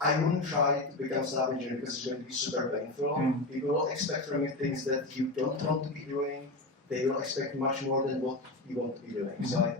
I wouldn't try to become staff engineer because it's going to be super painful. People will expect from you things that you don't want to be doing. They will expect much more than what you want to be doing. So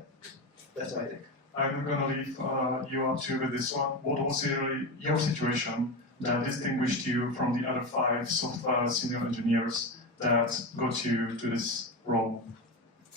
that's my take. I'm going to leave you up to with this one. What was really your situation that distinguished you from the other 5 senior engineers that got you to this role?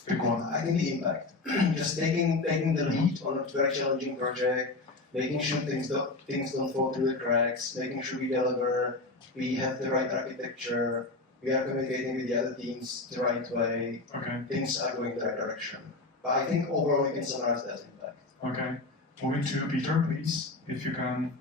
Pick one. I think the impact. Just taking the lead on a very challenging project, making sure things don't fall through the cracks, making sure we deliver, we have the right architecture, we are communicating with the other teams the right way, things are going the right direction. But I think overall you can summarize that impact. Okay. Moving to Peter, please, if you can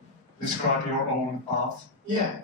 describe your own path. Yeah,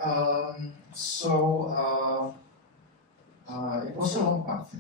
it was a long path.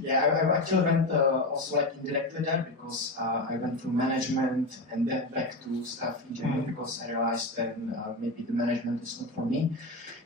Yeah, I actually went also like indirectly there because I went through management and then back to staff engineering because I realized then maybe the management is not for me.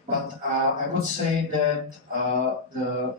But I would say that the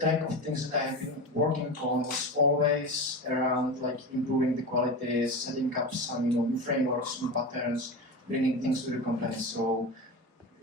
track of things that I have been working on was always around like improving the quality, setting up some new frameworks, new patterns, bringing things to the company. So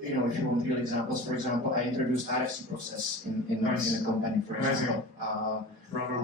you know, if you want real examples, for example, I introduced RFC process in Nice. a company, for Amazing. example. Rather,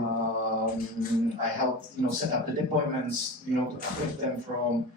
I helped, you know, set up the deployments, you know, to uplift them from,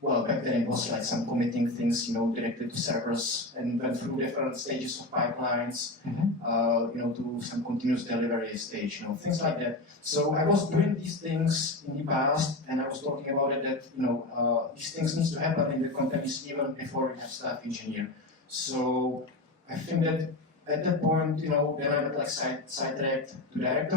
well, back then it was like some committing things, you know, directly to servers, and went through different stages of pipelines, you know, to some continuous delivery stage, you know, things like that. So I was doing these things in the past, and I was talking about it that, you know, these things need to happen in the companies even before we have staff engineer. So I think that at that point, you know, then I got like sidetracked to director,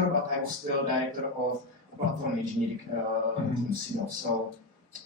but I was still director of platform engineering teams, you know. So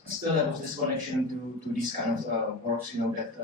still there was this connection to these kind of works, you know, that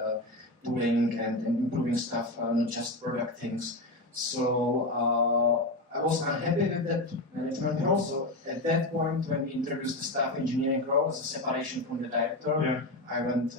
tooling and improving stuff, not just product things. So I was unhappy with that management role. So at that point, when we introduced the staff engineering role as a separation from the director, yeah. I went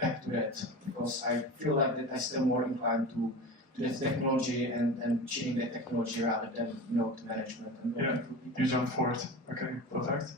back to that because I feel like that I'm still more inclined to that technology and achieving that technology rather than, you know, to management and Yeah. working with people. You jumped forward. Okay, perfect.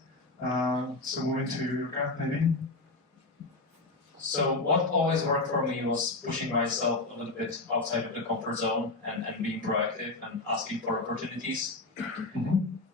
So moving to Jurka, maybe. So what always worked for me was pushing myself a little bit outside of the comfort zone and being proactive and asking for opportunities.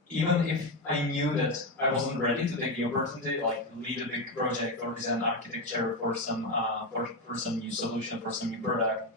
Even if I knew that I wasn't ready to take the opportunity, like lead a big project or design architecture for some new solution, for some new product,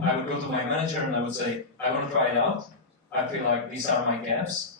I would go to my manager and I would say, I want to try it out. I feel like these are my gaps.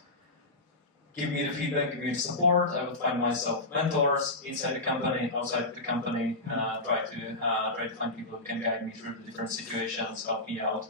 Give me the feedback, give me the support. I would find myself mentors inside the company, outside the company, try to find people who can guide me through the different situations, help me out.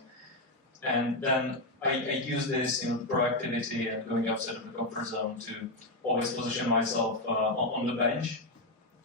And then I use this, you know, proactivity and going outside of the comfort zone to always position myself on the bench.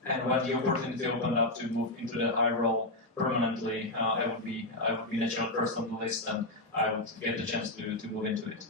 And when the opportunity opened up to move into the high role permanently, I would be natural person on the list, and I would get the chance to move into it.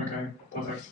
Okay, perfect.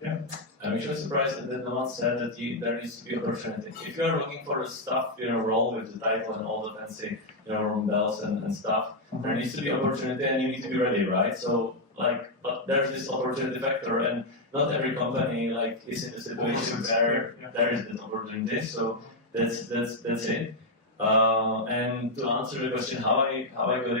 I'm actually surprised that no one said that there needs to be opportunity. If you are looking for a staff, you know, role with the title and all the fancy, you know, bells and stuff, there needs to be opportunity and you need to be ready, right? So, like, but there's this opportunity factor, and not every company like is in a situation where there is that opportunity. So that's it. And to answer the question, how I got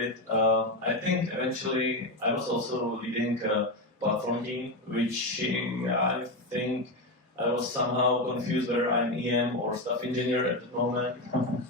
it, I think eventually I was also leading a platform team, which I think I was somehow confused whether I'm EM or staff engineer at the moment.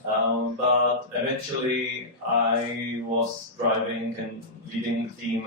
But eventually I was driving and leading the team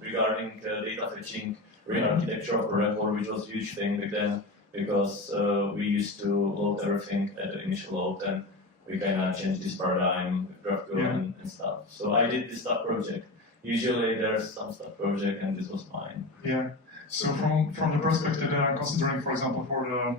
regarding data fetching, re-architecture of Record, which was a huge thing back then because we used to load everything at the initial load, and we kind of changed this paradigm, GraphQL and stuff. So I did this stuff project. Usually there's some stuff project, and this was mine. Yeah. So from the perspective that I'm considering, for example, for the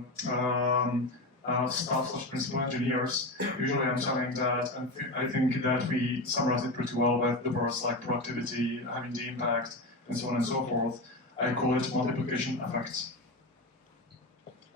staff/principal engineers, usually I'm telling that, and I think that we summarize it pretty well with the words like productivity, having the impact, and so on and so forth. I call it multiplication effect.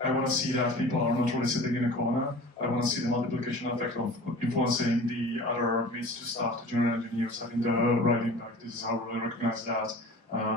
I want to see that people are not really sitting in a corner. I want to see the multiplication effect of influencing the other mates to staff, the junior engineers, having the right impact. This is how we really recognize that.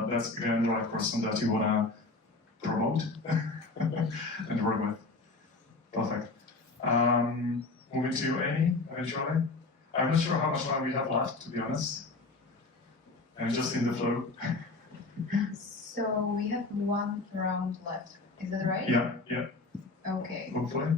That's again the right person that you want to promote and work with. Perfect. Moving to Amy, eventually. I'm not sure how much time we have left, to be honest. I'm just in the flow. So we have one round left. Is that right? Yeah, Okay. hopefully.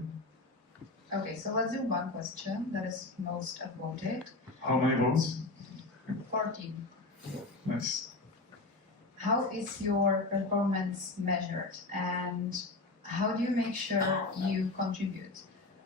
Okay, so let's do one question that is most upvoted. How many votes? 14. Nice. How is your performance measured, and how do you make sure you contribute?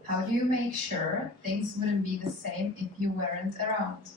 How do you make sure things wouldn't be the same if you weren't around?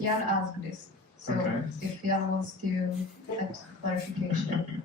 Jan asked this, so Okay. if Jan wants to add clarification.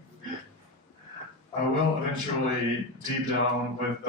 I will eventually deep down with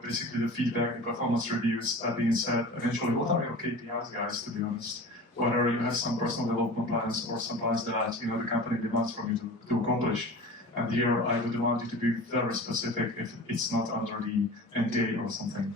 basically the feedback and performance reviews. That being said, eventually, what are your KPIs, guys? To be honest, whether you have some personal development plans or some plans that the company demands from you to accomplish. And here, I would want you to be very specific if it's not under the NDA or something.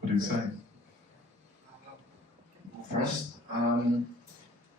What do you say? First,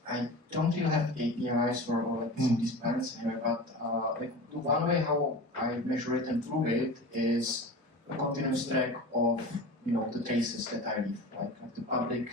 I don't really have KPIs for all these plans anyway, but the one way how I measure it and prove it is a continuous track of the traces that I leave, like the public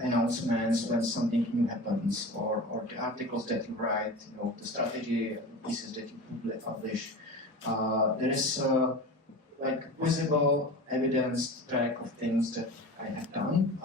announcements when something new happens, or the articles that you write, the strategy pieces that you publish. There is like visible evidence track of things that I have done.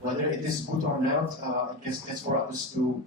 Whether it is good or not, I guess that's for others to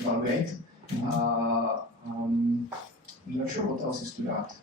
evaluate. I'm not sure what else is to that.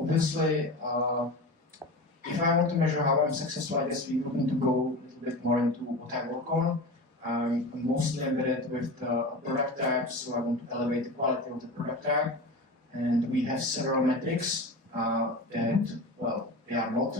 Obviously, if I want to measure how I'm successful, I guess we need to go a little bit more into what I work on. I'm mostly embedded with product types, so I want to elevate the quality of the product type. And we have several metrics that, well, they are not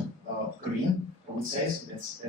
green, I would say, so that's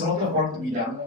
a lot of work to be done.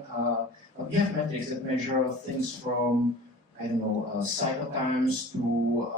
But we have metrics that measure things from, I don't know, cycle times to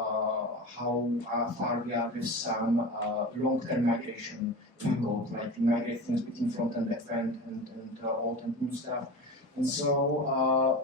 how far we are with some long-term migration in code, like we migrate things between front-end, back-end, and old and new stuff. And so,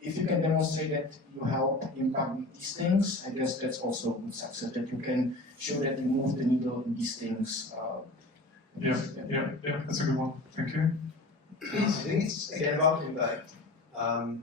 if you can demonstrate that you help impact these things, I guess that's also a good success, that you can show that you move the needle in these things. Yeah, that's a good one. Thank you. I think it's again about impact. And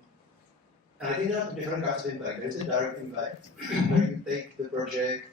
I think there are different kinds of impact. There's a direct impact, where you take the project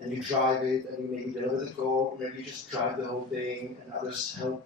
and you drive it and you maybe deliver the code, maybe you just drive the whole thing and others help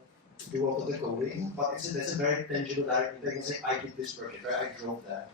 do all of the coding. But that's a very tangible direct impact. You can say, I did this project, right? I drove that.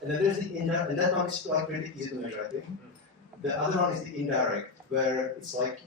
And then there's the indirect, and that one is like pretty easy to measure, I think. The other one is the indirect, where it's like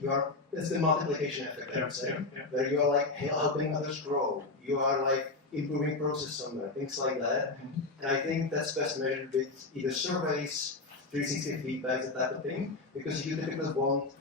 it's the multiplication effect, I would say, where you are like helping others grow. You are like improving process somewhere, things like that. And I think that's best measured with either surveys, 360 feedback, that type of thing, because you typically want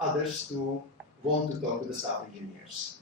others to want to talk to the staff engineers.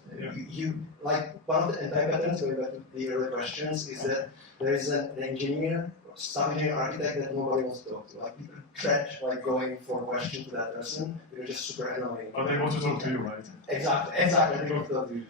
You like one of the anti-patterns, going back to the earlier questions, is that there is an engineer, staff engineer, architect that nobody wants to talk to. Like people dread like going for a question to that person. They're just super annoying. But they want to talk to you, right? Exactly. They want to talk to you.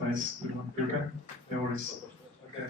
Nice. Good one. You okay? No worries. Okay.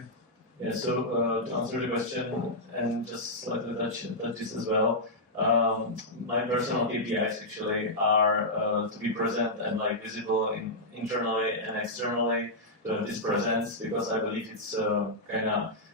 Yeah, so to answer the question and just slightly touch this as well, my personal KPIs actually are to be present and like visible internally and externally to have this presence, because I believe it's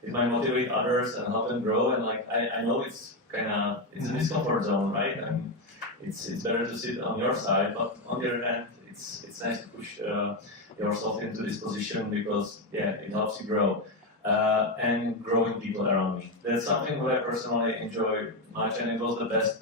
it might motivate others and help them grow, and like I know it's a discomfort zone, right? And it's better to sit on your side, but on the other hand, it's nice to push yourself into this position, because it helps you grow. And growing people around me. That's something that I personally enjoy much, and it was the best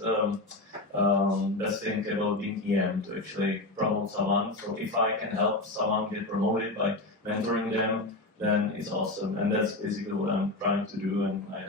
thing about being EM, to actually promote someone. So if I can help someone get promoted by mentoring them, then it's awesome. And that's basically what I'm trying to do, and I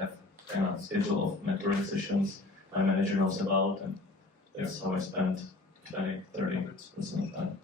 have a schedule of mentoring sessions my manager knows about, and that's how I spend 20-30% of time.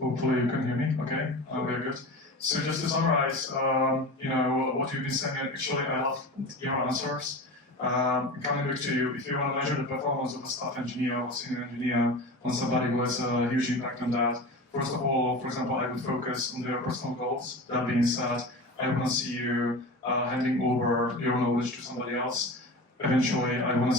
Hopefully you can hear me, okay? Very good. So just to summarize, what you've been saying, actually I love your answers. Coming back to you, if you want to measure the performance of a staff engineer or senior engineer on somebody who has a huge impact on that, first of all, for example, I would focus on their personal goals. That being said, I want to see you handing over your knowledge to somebody else. Eventually, I want to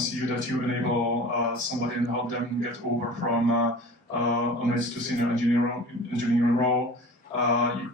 see you that you enable somebody and help them get over from a mid to senior engineering role.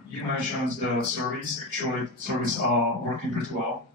You mentioned the surveys. Actually, surveys are working pretty well.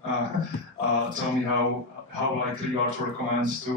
Tell me how likely you are to recommend to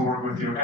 work with you.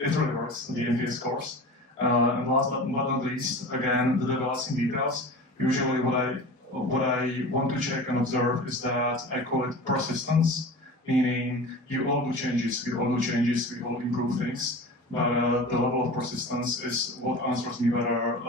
It really works, the NPS scores. And last but not least, again, the developing details. Usually what I want to check and observe is that I call it persistence, meaning you all do changes, we all improve things, but the level of persistence is what answers me whether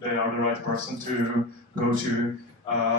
they are the right person to go to.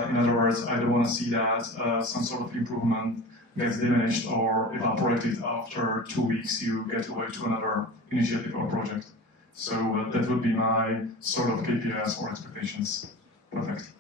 In other words, I don't want to see that some sort of improvement gets diminished or evaporated after 2 weeks you get away to another initiative or project. So that would be my sort of KPIs or expectations. Perfect.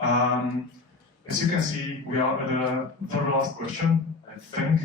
As you can see, we are at the very last question, I think.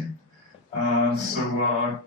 So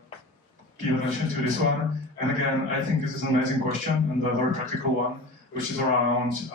pay attention to this one. And again, I think this is an amazing question and a very practical one, which is around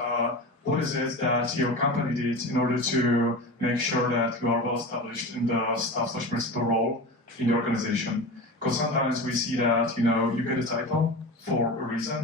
what is it that your company did in order to make sure that you are well established in the staff/principal role in the organization? Because sometimes we see that you get a title for a reason,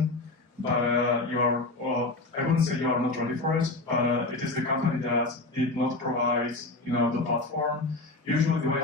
but you are, I wouldn't say you are not ready for it, but it is the company that did not provide the platform. Usually the way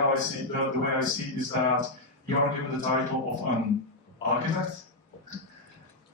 I see is that you are given the title of an architect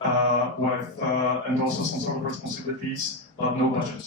and also some sort of responsibilities, but no budget.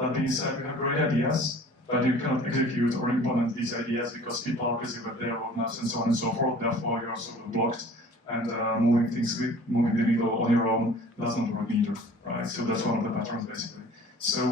That being said, you have great ideas, but you cannot execute or implement these ideas because people are busy with their roadmaps and so on and so forth. Therefore, you are sort of blocked, and moving the needle on your own does not work either, right? So that's one of the patterns, basically. So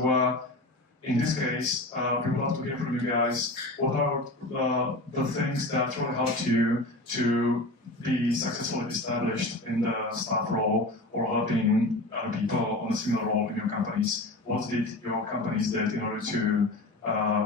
in this case, we would love to hear from you guys. What are the things that really helped you to be successfully established in the staff role or helping other people on a similar role in your companies? What did your companies do in order to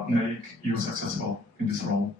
make you successful in this role?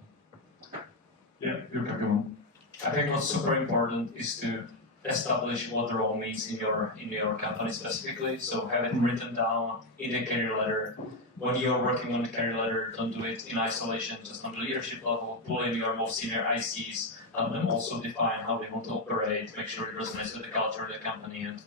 Yeah, you can go on. I think what's super important is to establish what the role means in your company specifically. So have it written down in the career letter. When you're working on the career letter, don't do it in isolation, just on the leadership level. Pull in your most senior ICs, help them also define how they want to operate, make sure it resonates with the culture of the company, and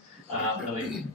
really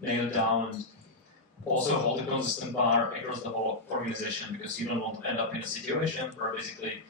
nail it down. And also hold a consistent bar across the whole organization, because you don't want to end up in a situation where basically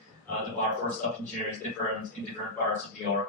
the bar for staff engineer is different in different parts of the org.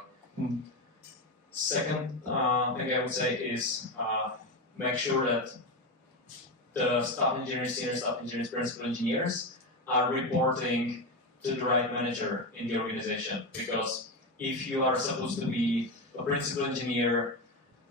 Second thing I would say is make sure that the staff engineers, senior staff engineers, principal engineers are reporting to the right manager in the organization. Because if you are supposed to be a principal engineer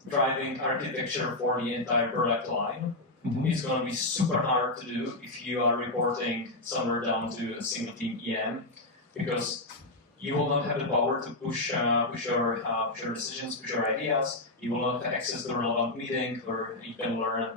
driving architecture for the entire product line, it's going to be super hard to do if you are reporting somewhere down to a single team EM, because you will not have the power to push your decisions, push your ideas. You will not have access to relevant meetings where you can learn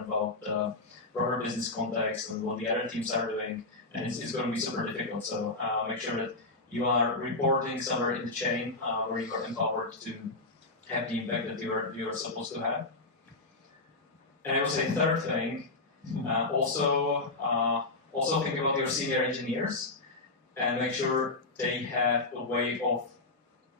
about the broader business context and what the other teams are doing, and it's going to be super difficult. So make sure that you are reporting somewhere in the chain where you are empowered to have the impact that you are supposed to have. And I would say third thing, also think about your senior engineers and make sure they have a way of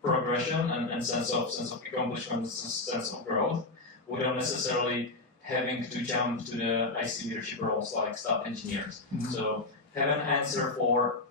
progression and sense of accomplishment, sense of growth, without necessarily having to jump to the IC leadership roles like staff engineers. So have an answer for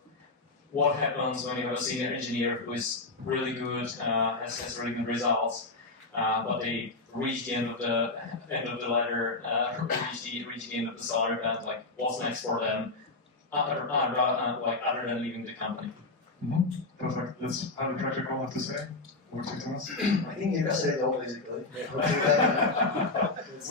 what happens when you have a senior engineer who is really good, has really good results, but they reach the end of the ladder, reach the end of the salary band. Like, what's next for them, other than leaving the company? Perfect. That's highly practical, I have to say. Over to Thomas. I think you can say it all, basically.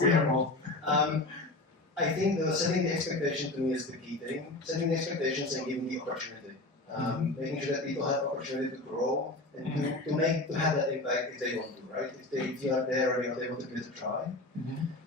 We have all. I think setting the expectation to me is the key thing. Setting the expectations and giving the opportunity. Making sure that people have opportunity to grow and to have that impact if they want to, right? If you are there or they want to give it a try.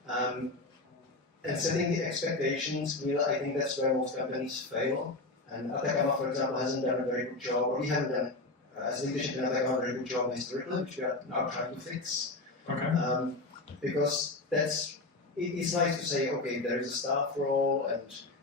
And setting the expectations, I think that's where most companies fail. And Atacama, for example, hasn't done a very good job, or we haven't done, as leadership in Atacama, a very good job historically, which we are now trying to fix. Okay. Because it's nice to say, okay, there is a staff role, and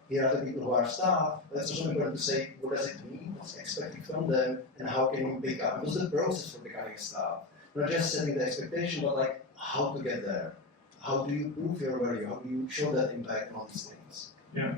here are the people who are staff. But it's also important to say, what does it mean? What's expected from them, and how can you pick up? What's the process for becoming a staff? Not just setting the expectation, but like how to get there. How do you prove your value? How do you show that impact on these things? Yeah.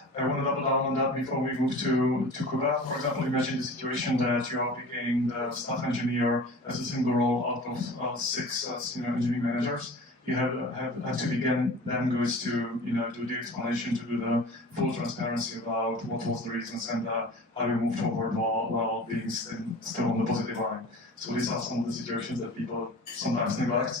I want to double down on that before we move to Kuba. For example, imagine the situation that you are picking the staff engineer as a single role out of 6 senior engineering managers. You have to begin them goes to do the explanation, to do the full transparency about what was the reasons and how you move forward while being still on the positive line. So these are some of the situations that people sometimes neglect,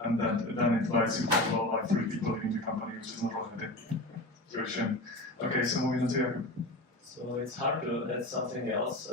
and then it leads you to like 3 people leaving the company, which is not really a situation. Okay, so moving on to Jakub. So it's hard to add something else.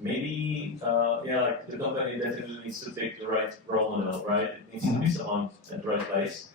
Maybe, like the company definitely needs to take the right role model, right? It needs to be someone at the right place.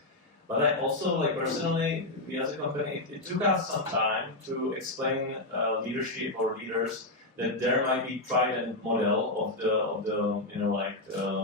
But I also, like personally, we as a company, it took us some time to explain leadership or leaders that there might be tried model of the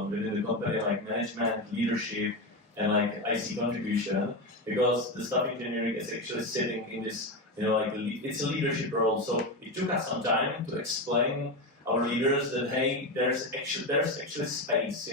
within the company, like management, leadership, and like IC contribution, because the staff engineering is actually sitting in this, it's a leadership role. So it took us some time to explain our leaders that hey, there's actually space,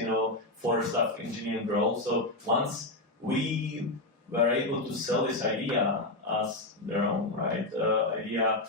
for staff engineering role. So once we were able to sell this idea as their own idea,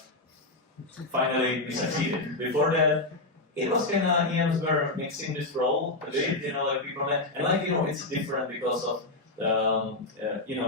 finally we succeeded. Before that, it was kind of EMs were mixing this role a bit, people, and it's different because of you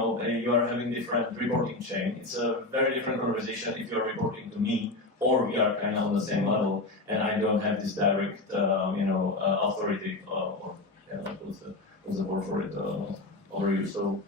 are having different reporting chain. It's a very different conversation if you are reporting to me or we are kind of on the same level, and I don't have this direct, authority what's the word for it over you. So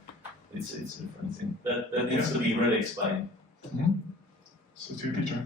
it's a different thing that needs to be really explained. Mm-hmm. So to you, Peter.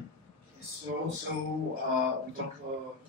So we talked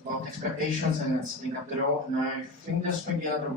about expectations and setting up the role, and I think there's maybe another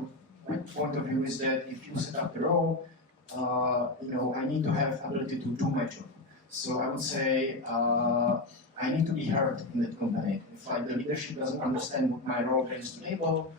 good point of view is that if you set up the role, I need to have ability to do my job. So I would say I need to be heard in that company. If the leadership doesn't understand what my role brings to the table,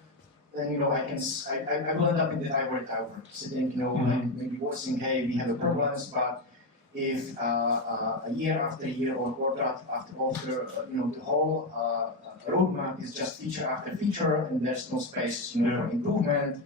then I will end up in the ivory tower, sitting, maybe voicing, hey, we have a problems, but if a year after year or quarter after quarter, the whole roadmap is just feature after feature and there's no space, for improvement,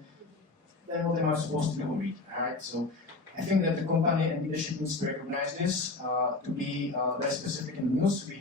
then what am I supposed to do with it, right? So I think that the company and leadership needs to recognize this. To be very specific in the news, we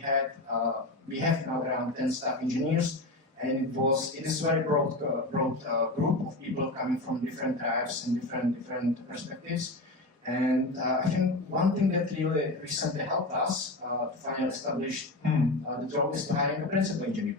have now around 10 staff engineers, and it is a very broad group of people coming from different tribes and different perspectives. And I think one thing that really recently helped us to finally establish the job is to hiring a principal engineer.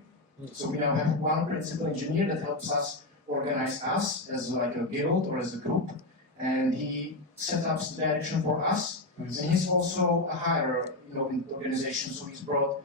So we now have one principal engineer that helps us organize us as like a guild or as a group, and he set up the direction for us. Nice. And he's also a higher, in the organization, so he's brought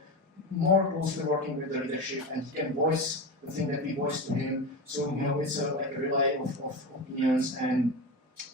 more closely working with the leadership, and he can voice the thing that we voice to him. So it's like a relay of opinions, and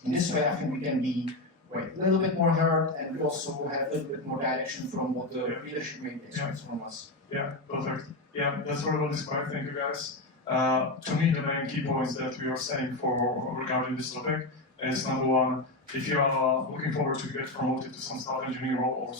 in this way, I think we can be a little bit more heard, and we also have a little bit more direction from what the leadership may expect from us. Yeah, perfect. Yeah, that's very well described. Thank you, guys. To me, the main key points that we are saying for regarding this topic is number one, if you are looking forward to get promoted to some staff engineering role or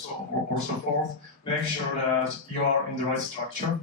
so forth, make sure that you are in the right structure.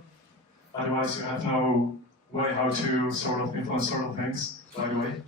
Otherwise, you have no way how to sort of influence certain things, by the way.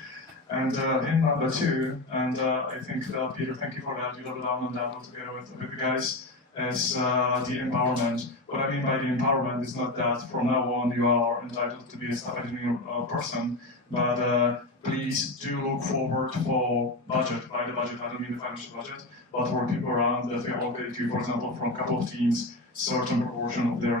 And hint number two, and I think, Peter, thank you for that, you double down on that altogether with the guys, is the empowerment. What I mean by the empowerment is not that from now on you are entitled to be a staff engineering person, but please do look forward for budget. By the budget, I don't mean the financial budget, but for people around that we allocate to, for example, from a couple of teams, certain proportion of their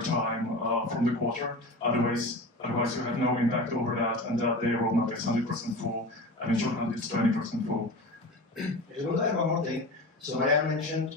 time from the quarter. Otherwise you have no impact over that, and that their roadmap is 100% full, and in shorthand it's 20% full. I just want to add one more thing. So Marian mentioned,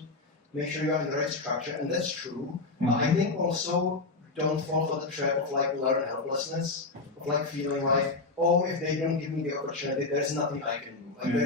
make sure you are in the right structure, and that's true. I think also don't fall for the trap of learned helplessness, of feeling like, oh, if they don't give me the opportunity, there's nothing I can do. There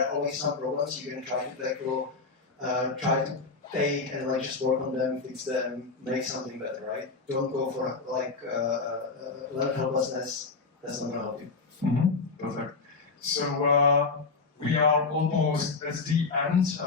are always some problems you can try to tackle, try to take and just work on them, fix them, make something better, right? Don't go for learned helplessness. That's not gonna help you. Perfect. So we are almost at the end,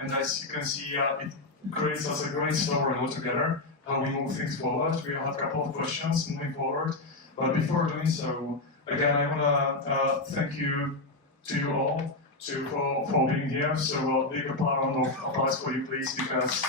and as you can see, it creates us a great story altogether, how we move things forward. We have a couple of questions moving forward, but before doing so, again, I want to thank you to you all for being here. So a big round of applause for you, please, because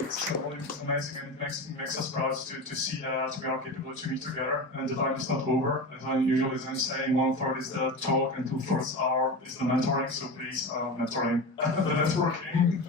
it's amazing, and it makes us proud to see that we are capable to meet together, and the time is not over. As I usually am saying, 1/3 is the talk and 2/3 is the mentoring, so please, mentoring, the networking.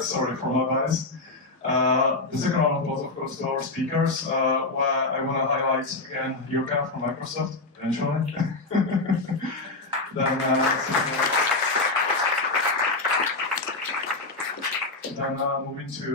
Sorry for my bias. The second round was, of course, to our speakers, where I want to highlight again Jurka from Microsoft, eventually. Then moving to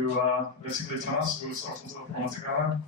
basically Thomas, who starts himself from Matsukara.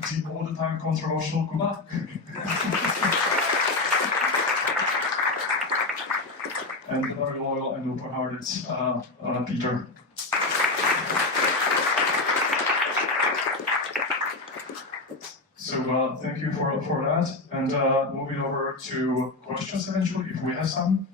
The all the time controversial Kuba. and very loyal and open-hearted Peter. So thank you for that. And moving over to questions eventually, if we have some.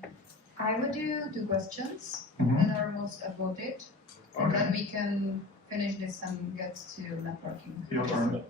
I would do 2 questions Mhm. that are most voted, and then Okay, we can finish this and get to networking. your turn.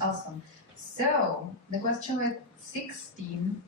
Awesome. So the question with 16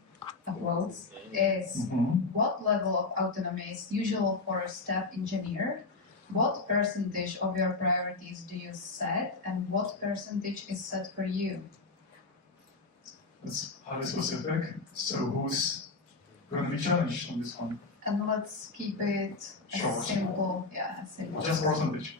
votes is: Mhm. what level of autonomy is usual for a staff engineer? What percentage of your priorities do you set, and what percentage is set for you? That's highly specific. So who's going to be challenged on this one? And let's keep it Short. simple. Yeah, simple. Just percentage.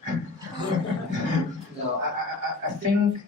No, I think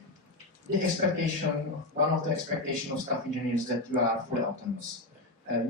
the expectation, one of the expectations of staff engineers is that you are fully autonomous.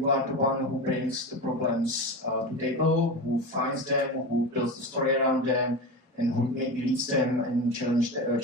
You are the one who brings the problems to the table, who finds them, who builds the story around them, and who maybe leads them and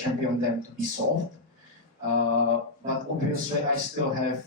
champion them to be solved. But obviously, I still have,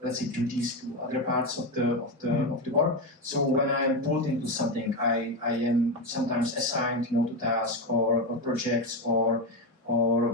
let's say, duties to other parts of the work. So when I am pulled into something, I am sometimes assigned, to tasks or projects, or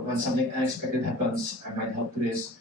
when something unexpected happens, I might help to this.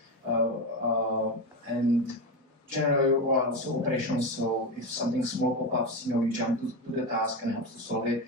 And generally, also operations. So if something small pops up, you jump to the task and helps to solve it.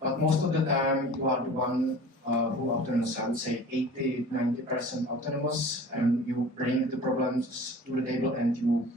But most of the time, you are the one who autonomous. I would say 80-90% autonomous, and you bring the problems to the table and you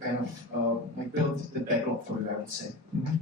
kind of build the backlog for you. I would say. Mhm.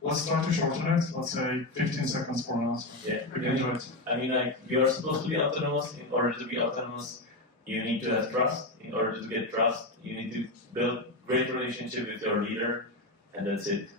Let's try to shorten it. Let's say 15 seconds for an answer. Yeah, We can do it. I mean, like, you're supposed to be autonomous. In order to be autonomous, you need to have trust. In order to get trust, you need to build great relationship with your leader, and that's it.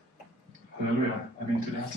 Hallelujah. I'm into that.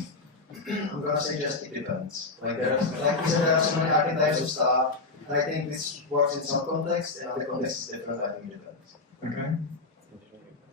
I'm gonna say just it depends. Like you said, there are so many archetypes of stuff, and I think this works in some context, and other context is different. I think it depends. Okay.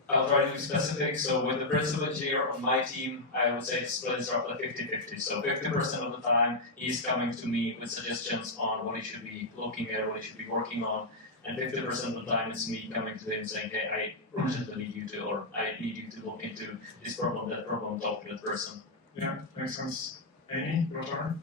I'll try to be specific. So with the principal engineer on my team, I would say the split is roughly 50-50. So 50% of the time, he's coming to me with suggestions on what he should be looking at, what he should be working on. And 50% of the time, it's me coming to him saying, hey, I urgently need you to, or I need you to look into this problem, that problem, talk to that person. Yeah, makes sense. Amy, your turn.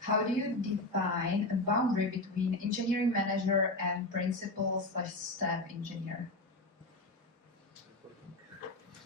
How do you define a boundary between engineering manager and principal/staff engineer?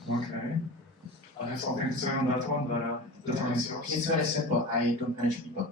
Okay. I have something to say on that one, but the turn is yours. It's very simple. I don't manage people.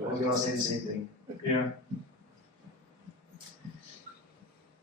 I was gonna say the same thing. Yeah.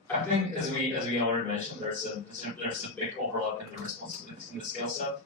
I think, as we already mentioned, there's a big overlap in the responsibilities in the skill set.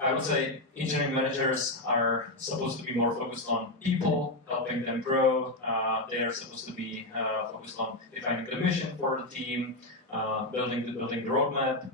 I would say engineering managers are supposed to be more focused on people, helping them grow. They are supposed to be focused on defining the mission for the team, building the roadmap,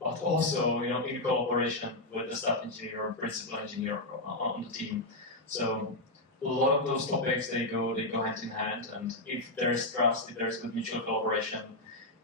but also in cooperation with the staff engineer or principal engineer on the team. So a lot of those topics they go hand in hand, and if there's trust, if there's good mutual collaboration,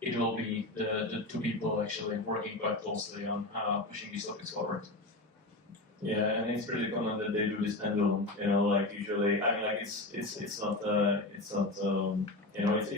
it will be the two people actually working quite closely on pushing these topics forward. Yeah, and it's pretty common that they do this pendulum. Like usually, I mean, like it's not it's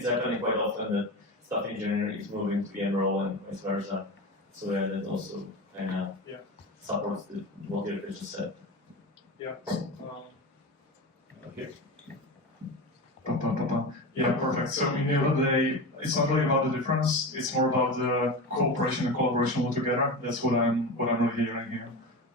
happening quite often that staff engineer is moving to PM role and vice versa. So yeah, that also kind of supports what you just said. Yeah. Okay. Yeah, perfect. So in the end of the day, it's not really about the difference. It's more about the cooperation and collaboration altogether. That's what I'm really hearing here.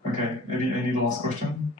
Okay, maybe any last question?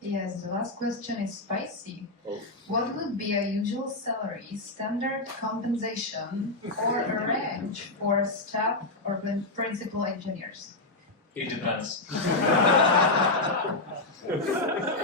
Yes, the last question is spicy. Oh. What would be a usual salary, standard compensation, or a range for staff or principal engineers? It depends.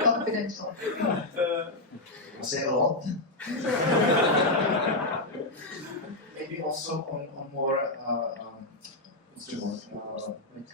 Confidential. I say a lot. Maybe also on more what's the word?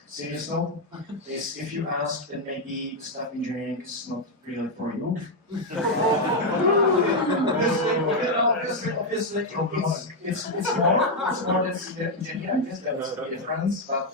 Serious note is if you ask, then maybe staff engineering is not really for you. Obviously, it's more than senior engineer. I guess that's the difference. But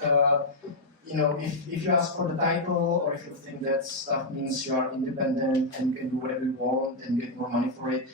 if you ask for the title, or if you think that stuff means you are independent and can do whatever you want and get more money for it,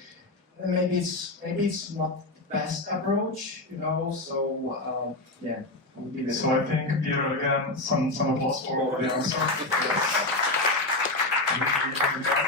then maybe it's not best approach, so yeah, I would give it. So I think here again, some applause for the answer.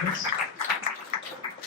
Yes.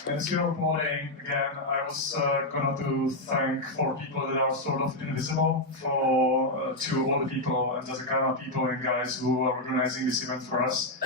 And zero polling, again, I was going to thank for people that are sort of invisible to all the people and the Ghana people and guys who are organizing this event for us,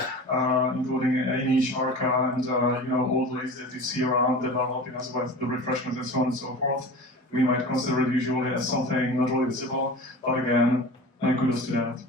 including Amy, Sharka, and all the ladies that you see around that are helping us with the refreshments and so on and so forth. We might consider it usually as something not really visible, but again, kudos to that.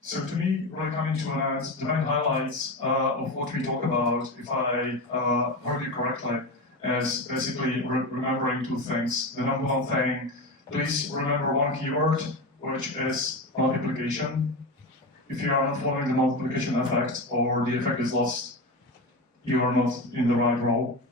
So to me, really coming to an end, the main highlights of what we talk about, if I heard you correctly, is basically remembering two things. The number one thing, please remember one keyword, which is multiplication. If you are not following the multiplication effect or the effect is lost, you are not in the right role.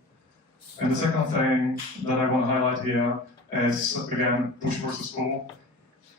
And the second thing that I want to highlight here is, again, push versus pull.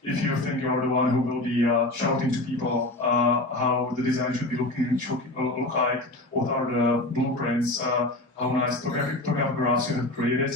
If you think you're the one who will be shouting to people how the design should look like, what are the blueprints, how nice topograph graphs you have created,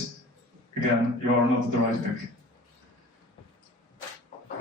again, you are not the right pick.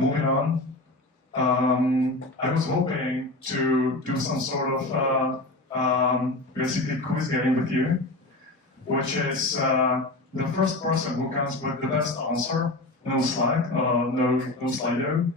Moving on, I was hoping to do some sort of basically quiz game with you, which is the first person who comes with the best answer, no slide, no Slido,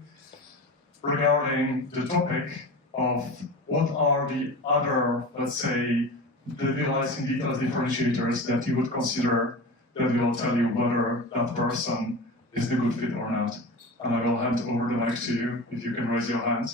regarding the topic of what are the other, let's say, the realizing details differentiators that you would consider that will tell you whether that person is the good fit or not. And I will hand over the mic to you, if you can raise your hand.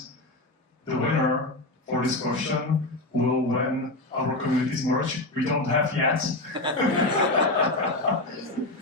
The winner for this question will win our communities merch. We don't have yet.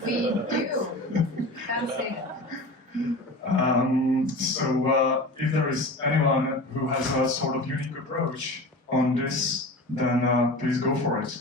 We do. Can't say that. So if there is anyone who has a sort of unique approach on this, then please go for it.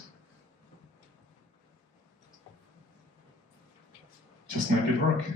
Just make it work.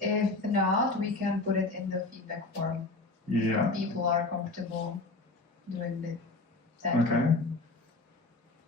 If not, we can put it in the feedback form. Yeah. People are comfortable doing that. Okay.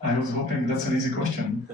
I was hoping that's an easy question.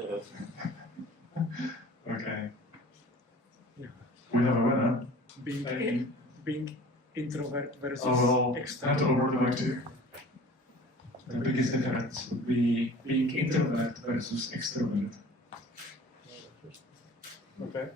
Okay. We have a winner. Being introvert versus Hand extrovert. over the mic to you. The biggest difference would be being introvert versus extrovert. Okay.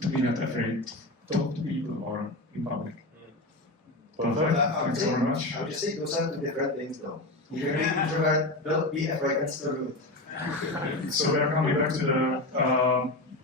To be not afraid to talk to people or in public. Perfect. I would Thanks very much. I would just say those are two different things though. You can be introvert, don't be afraid and still do it. So we are coming back to the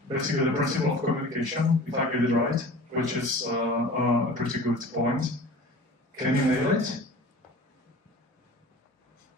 basically the principle of communication, if I get it right, which is a pretty good point. Can you nail it?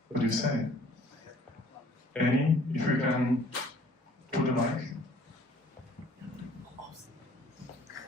What do you say? Any, if you can put the mic.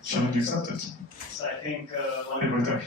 Challenge accepted. So I think Hey, Wojtek.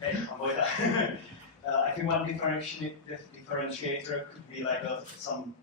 Hey, I'm Wojtek. I think one differentiator could be like some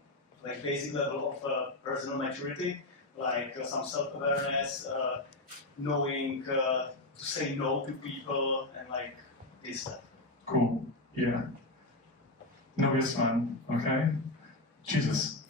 basic level of personal maturity, like some self-awareness, knowing to say no to people, and like this stuff. Cool. Yeah. No, yes, man. Okay. Jesus.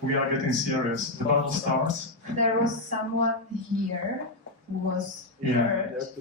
We are getting serious. The battle starts. There was someone here who was Yeah. hurt.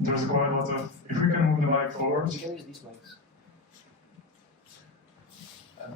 There's quite a lot of. If we can move the mic forward. You can use these mics.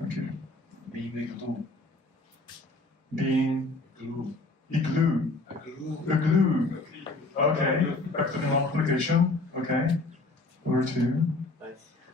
Okay. Being the glue. Being Glue. igloo. A glue. A glue. Okay. Back to the multiplication. Okay. Over to you.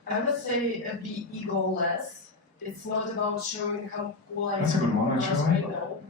I would say be egoless. It's not about showing how cool I am. That's a good one, or not, actually. I know,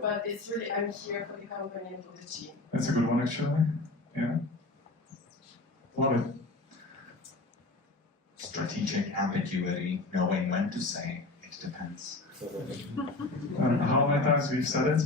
but it's really I'm here for the company and for the team. That's a good one, actually. Yeah. Love it. Strategic ambiguity, knowing when to say it depends. And how many times we've said it?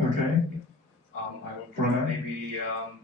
Okay. I would Ronan? maybe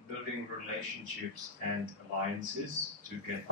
building relationships and alliances to get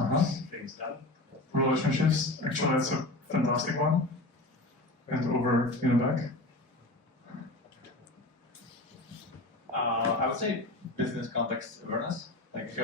things done. Relationships. Actually, that's a fantastic one. And over in the back. I would say business context awareness. like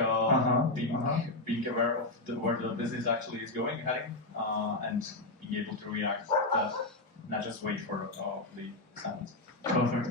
being aware of where the business actually is going, heading, and being able to react to that, not just wait for the sound. Perfect.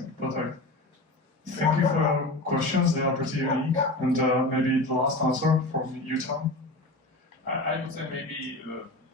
Thank you for your questions. They are pretty unique. And maybe the last answer from you, Tom. I would say maybe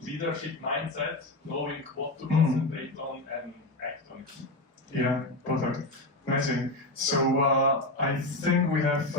leadership mindset, knowing what to concentrate on and act on it. Yeah, perfect. Amazing. So I think we have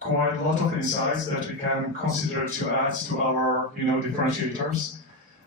quite a lot of insights that we can consider to add to our, differentiators.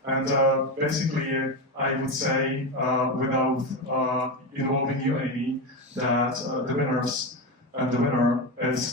And basically, I would say, without involving you, Amy, that the winner is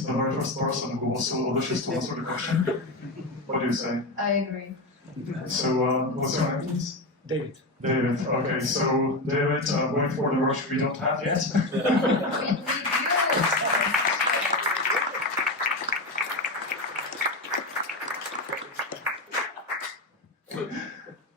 the very first person who was so audacious to answer the question. What do you say? I agree. So, what's your name, please? David. David. Okay, so David, going for the workshop we don't have yet.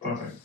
Perfect.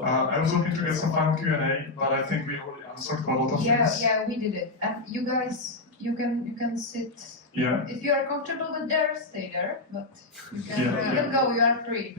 I was hoping to get some final Q&A, but I think we already answered quite a lot of things. Yeah, we did it. And you guys, you can sit. Yeah. If you are comfortable with there, stay there. But you can go. You are free.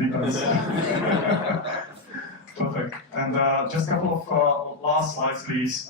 Perfect. And just a couple of last slides, please.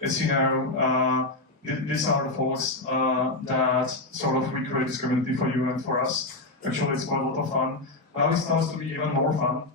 As you know, these are the folks that sort of recreate this community for you and for us. Actually, it's quite a lot of fun. Now it starts to be even more fun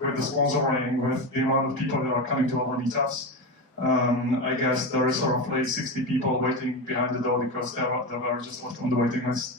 with the sponsoring, with the amount of people that are coming to our meetups. I guess there is roughly 60 people waiting behind the door because they were just left on the waiting list.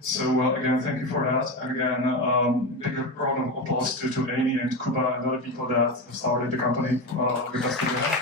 So again, thank you for that. And again, big round of applause to Amy and Kuba and other people that have started the company with us together.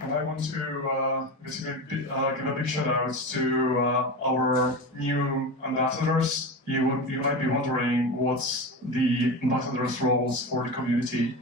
And I want to basically give a big shout out to our new ambassadors. You might be wondering what's the ambassadors' roles for the community.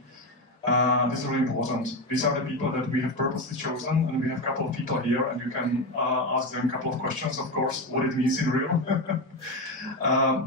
This is really important. These are the people that we have purposely chosen, and we have a couple of people here, and you can ask them a couple of questions, of course, what it means in real.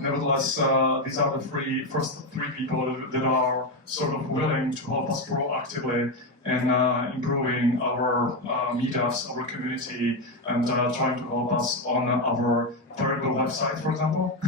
Nevertheless, these are the first three people that are sort of willing to help us proactively in improving our meetups, our community, and trying to help us on our terrible website, for example.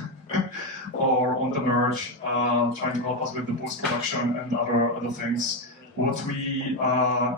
Or on the merge, trying to help us with the post-production and other things. What we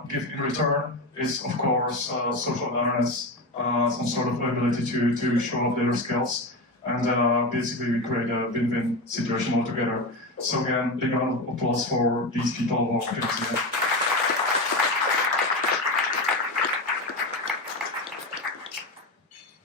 give in return is, of course, social awareness, some sort of ability to show off their skills, and basically we create a win-win situation altogether. So again, big round of applause for these people who are working together.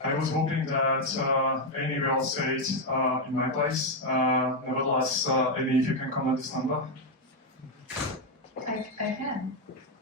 I was hoping that Amy will say it in my place. Nevertheless, Amy, if you can comment this number. I can.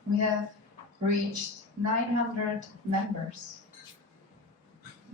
We have reached 900 members.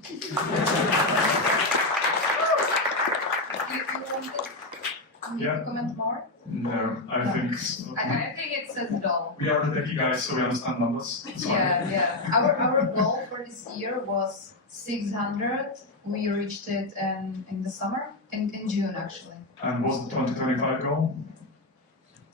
You want to comment more? No, I think so. I think it says it all. We are the techie guys, so we understand numbers. Yeah. Our goal for this year was 600. We reached it in the summer, in June actually. And what's the 2025 goal?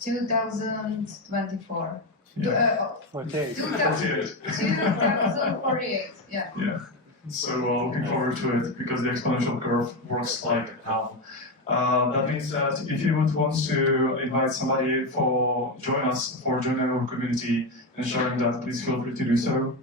2024. Yeah. 2048. Yeah. So looking forward to it because the exponential curve works like hell. That means that if you would want to invite somebody joining our community and sharing that, please feel free to do so.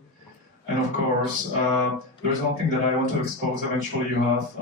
And of course, there is one thing that I want to expose. Eventually, you have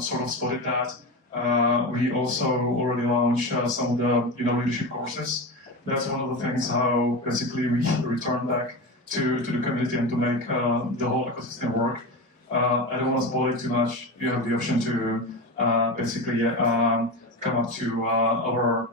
sort of spotted that. We also already launched some of the leadership courses. That's one of the things how basically we return back to the community and to make the whole ecosystem work. I don't want to spoil it too much. You have the option to basically come up to our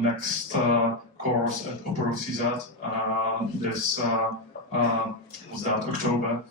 next course at Opera CZ. This was that October.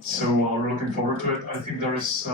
So we're looking forward to it. I think there is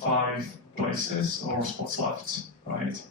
5 places or spots left, right?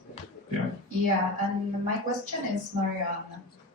Yeah. Yeah, and my question is, Marian,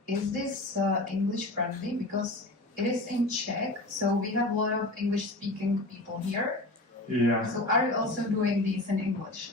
is this English friendly? Because it is in Czech, so we have a lot of English-speaking people here. Yeah. So are you also doing these in English?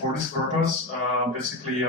For this purpose, basically,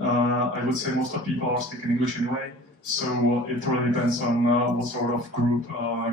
I would say most of people are speaking English anyway, so it really depends on what sort of group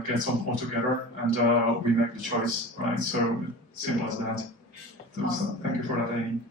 gets on all together, and we make the choice, right? So simple as that. So, thank you for that, Amy.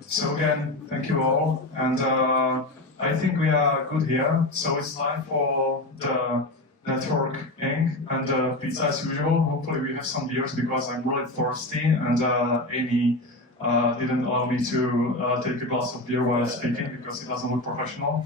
So again, thank you all, and I think we are good here. So it's time for the networking and pizza as usual. Hopefully we have some beers because I'm really thirsty, and Amy didn't allow me to take a glass of beer while speaking because it doesn't look professional.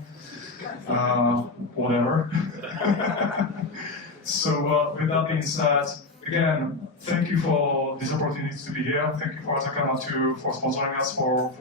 Whatever. So with that being said, again, thank you for this opportunity to be here. Thank you for Atacama for sponsoring us, for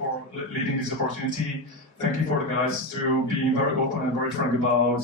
leading this opportunity. Thank you for the guys to being very open and very frank about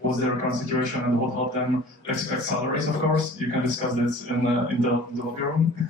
what's their current situation and what helped them expect salaries, of course. You can discuss this in the lobby room.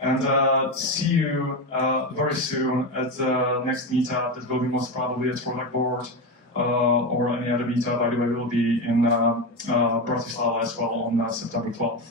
And see you very soon at the next meetup that will be most probably at Product Board or any other meetup. By the way, we'll be in Bratislava as well on September 12th.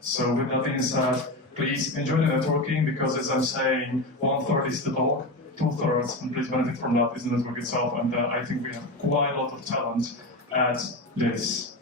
So with that being said, please enjoy the networking because as I'm saying, 1/3 is the talk, 2/3, and please benefit from that, is the network itself. And I think we have quite a lot of talent at this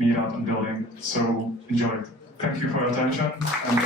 meetup and building. So enjoy it. Thank you for your attention. And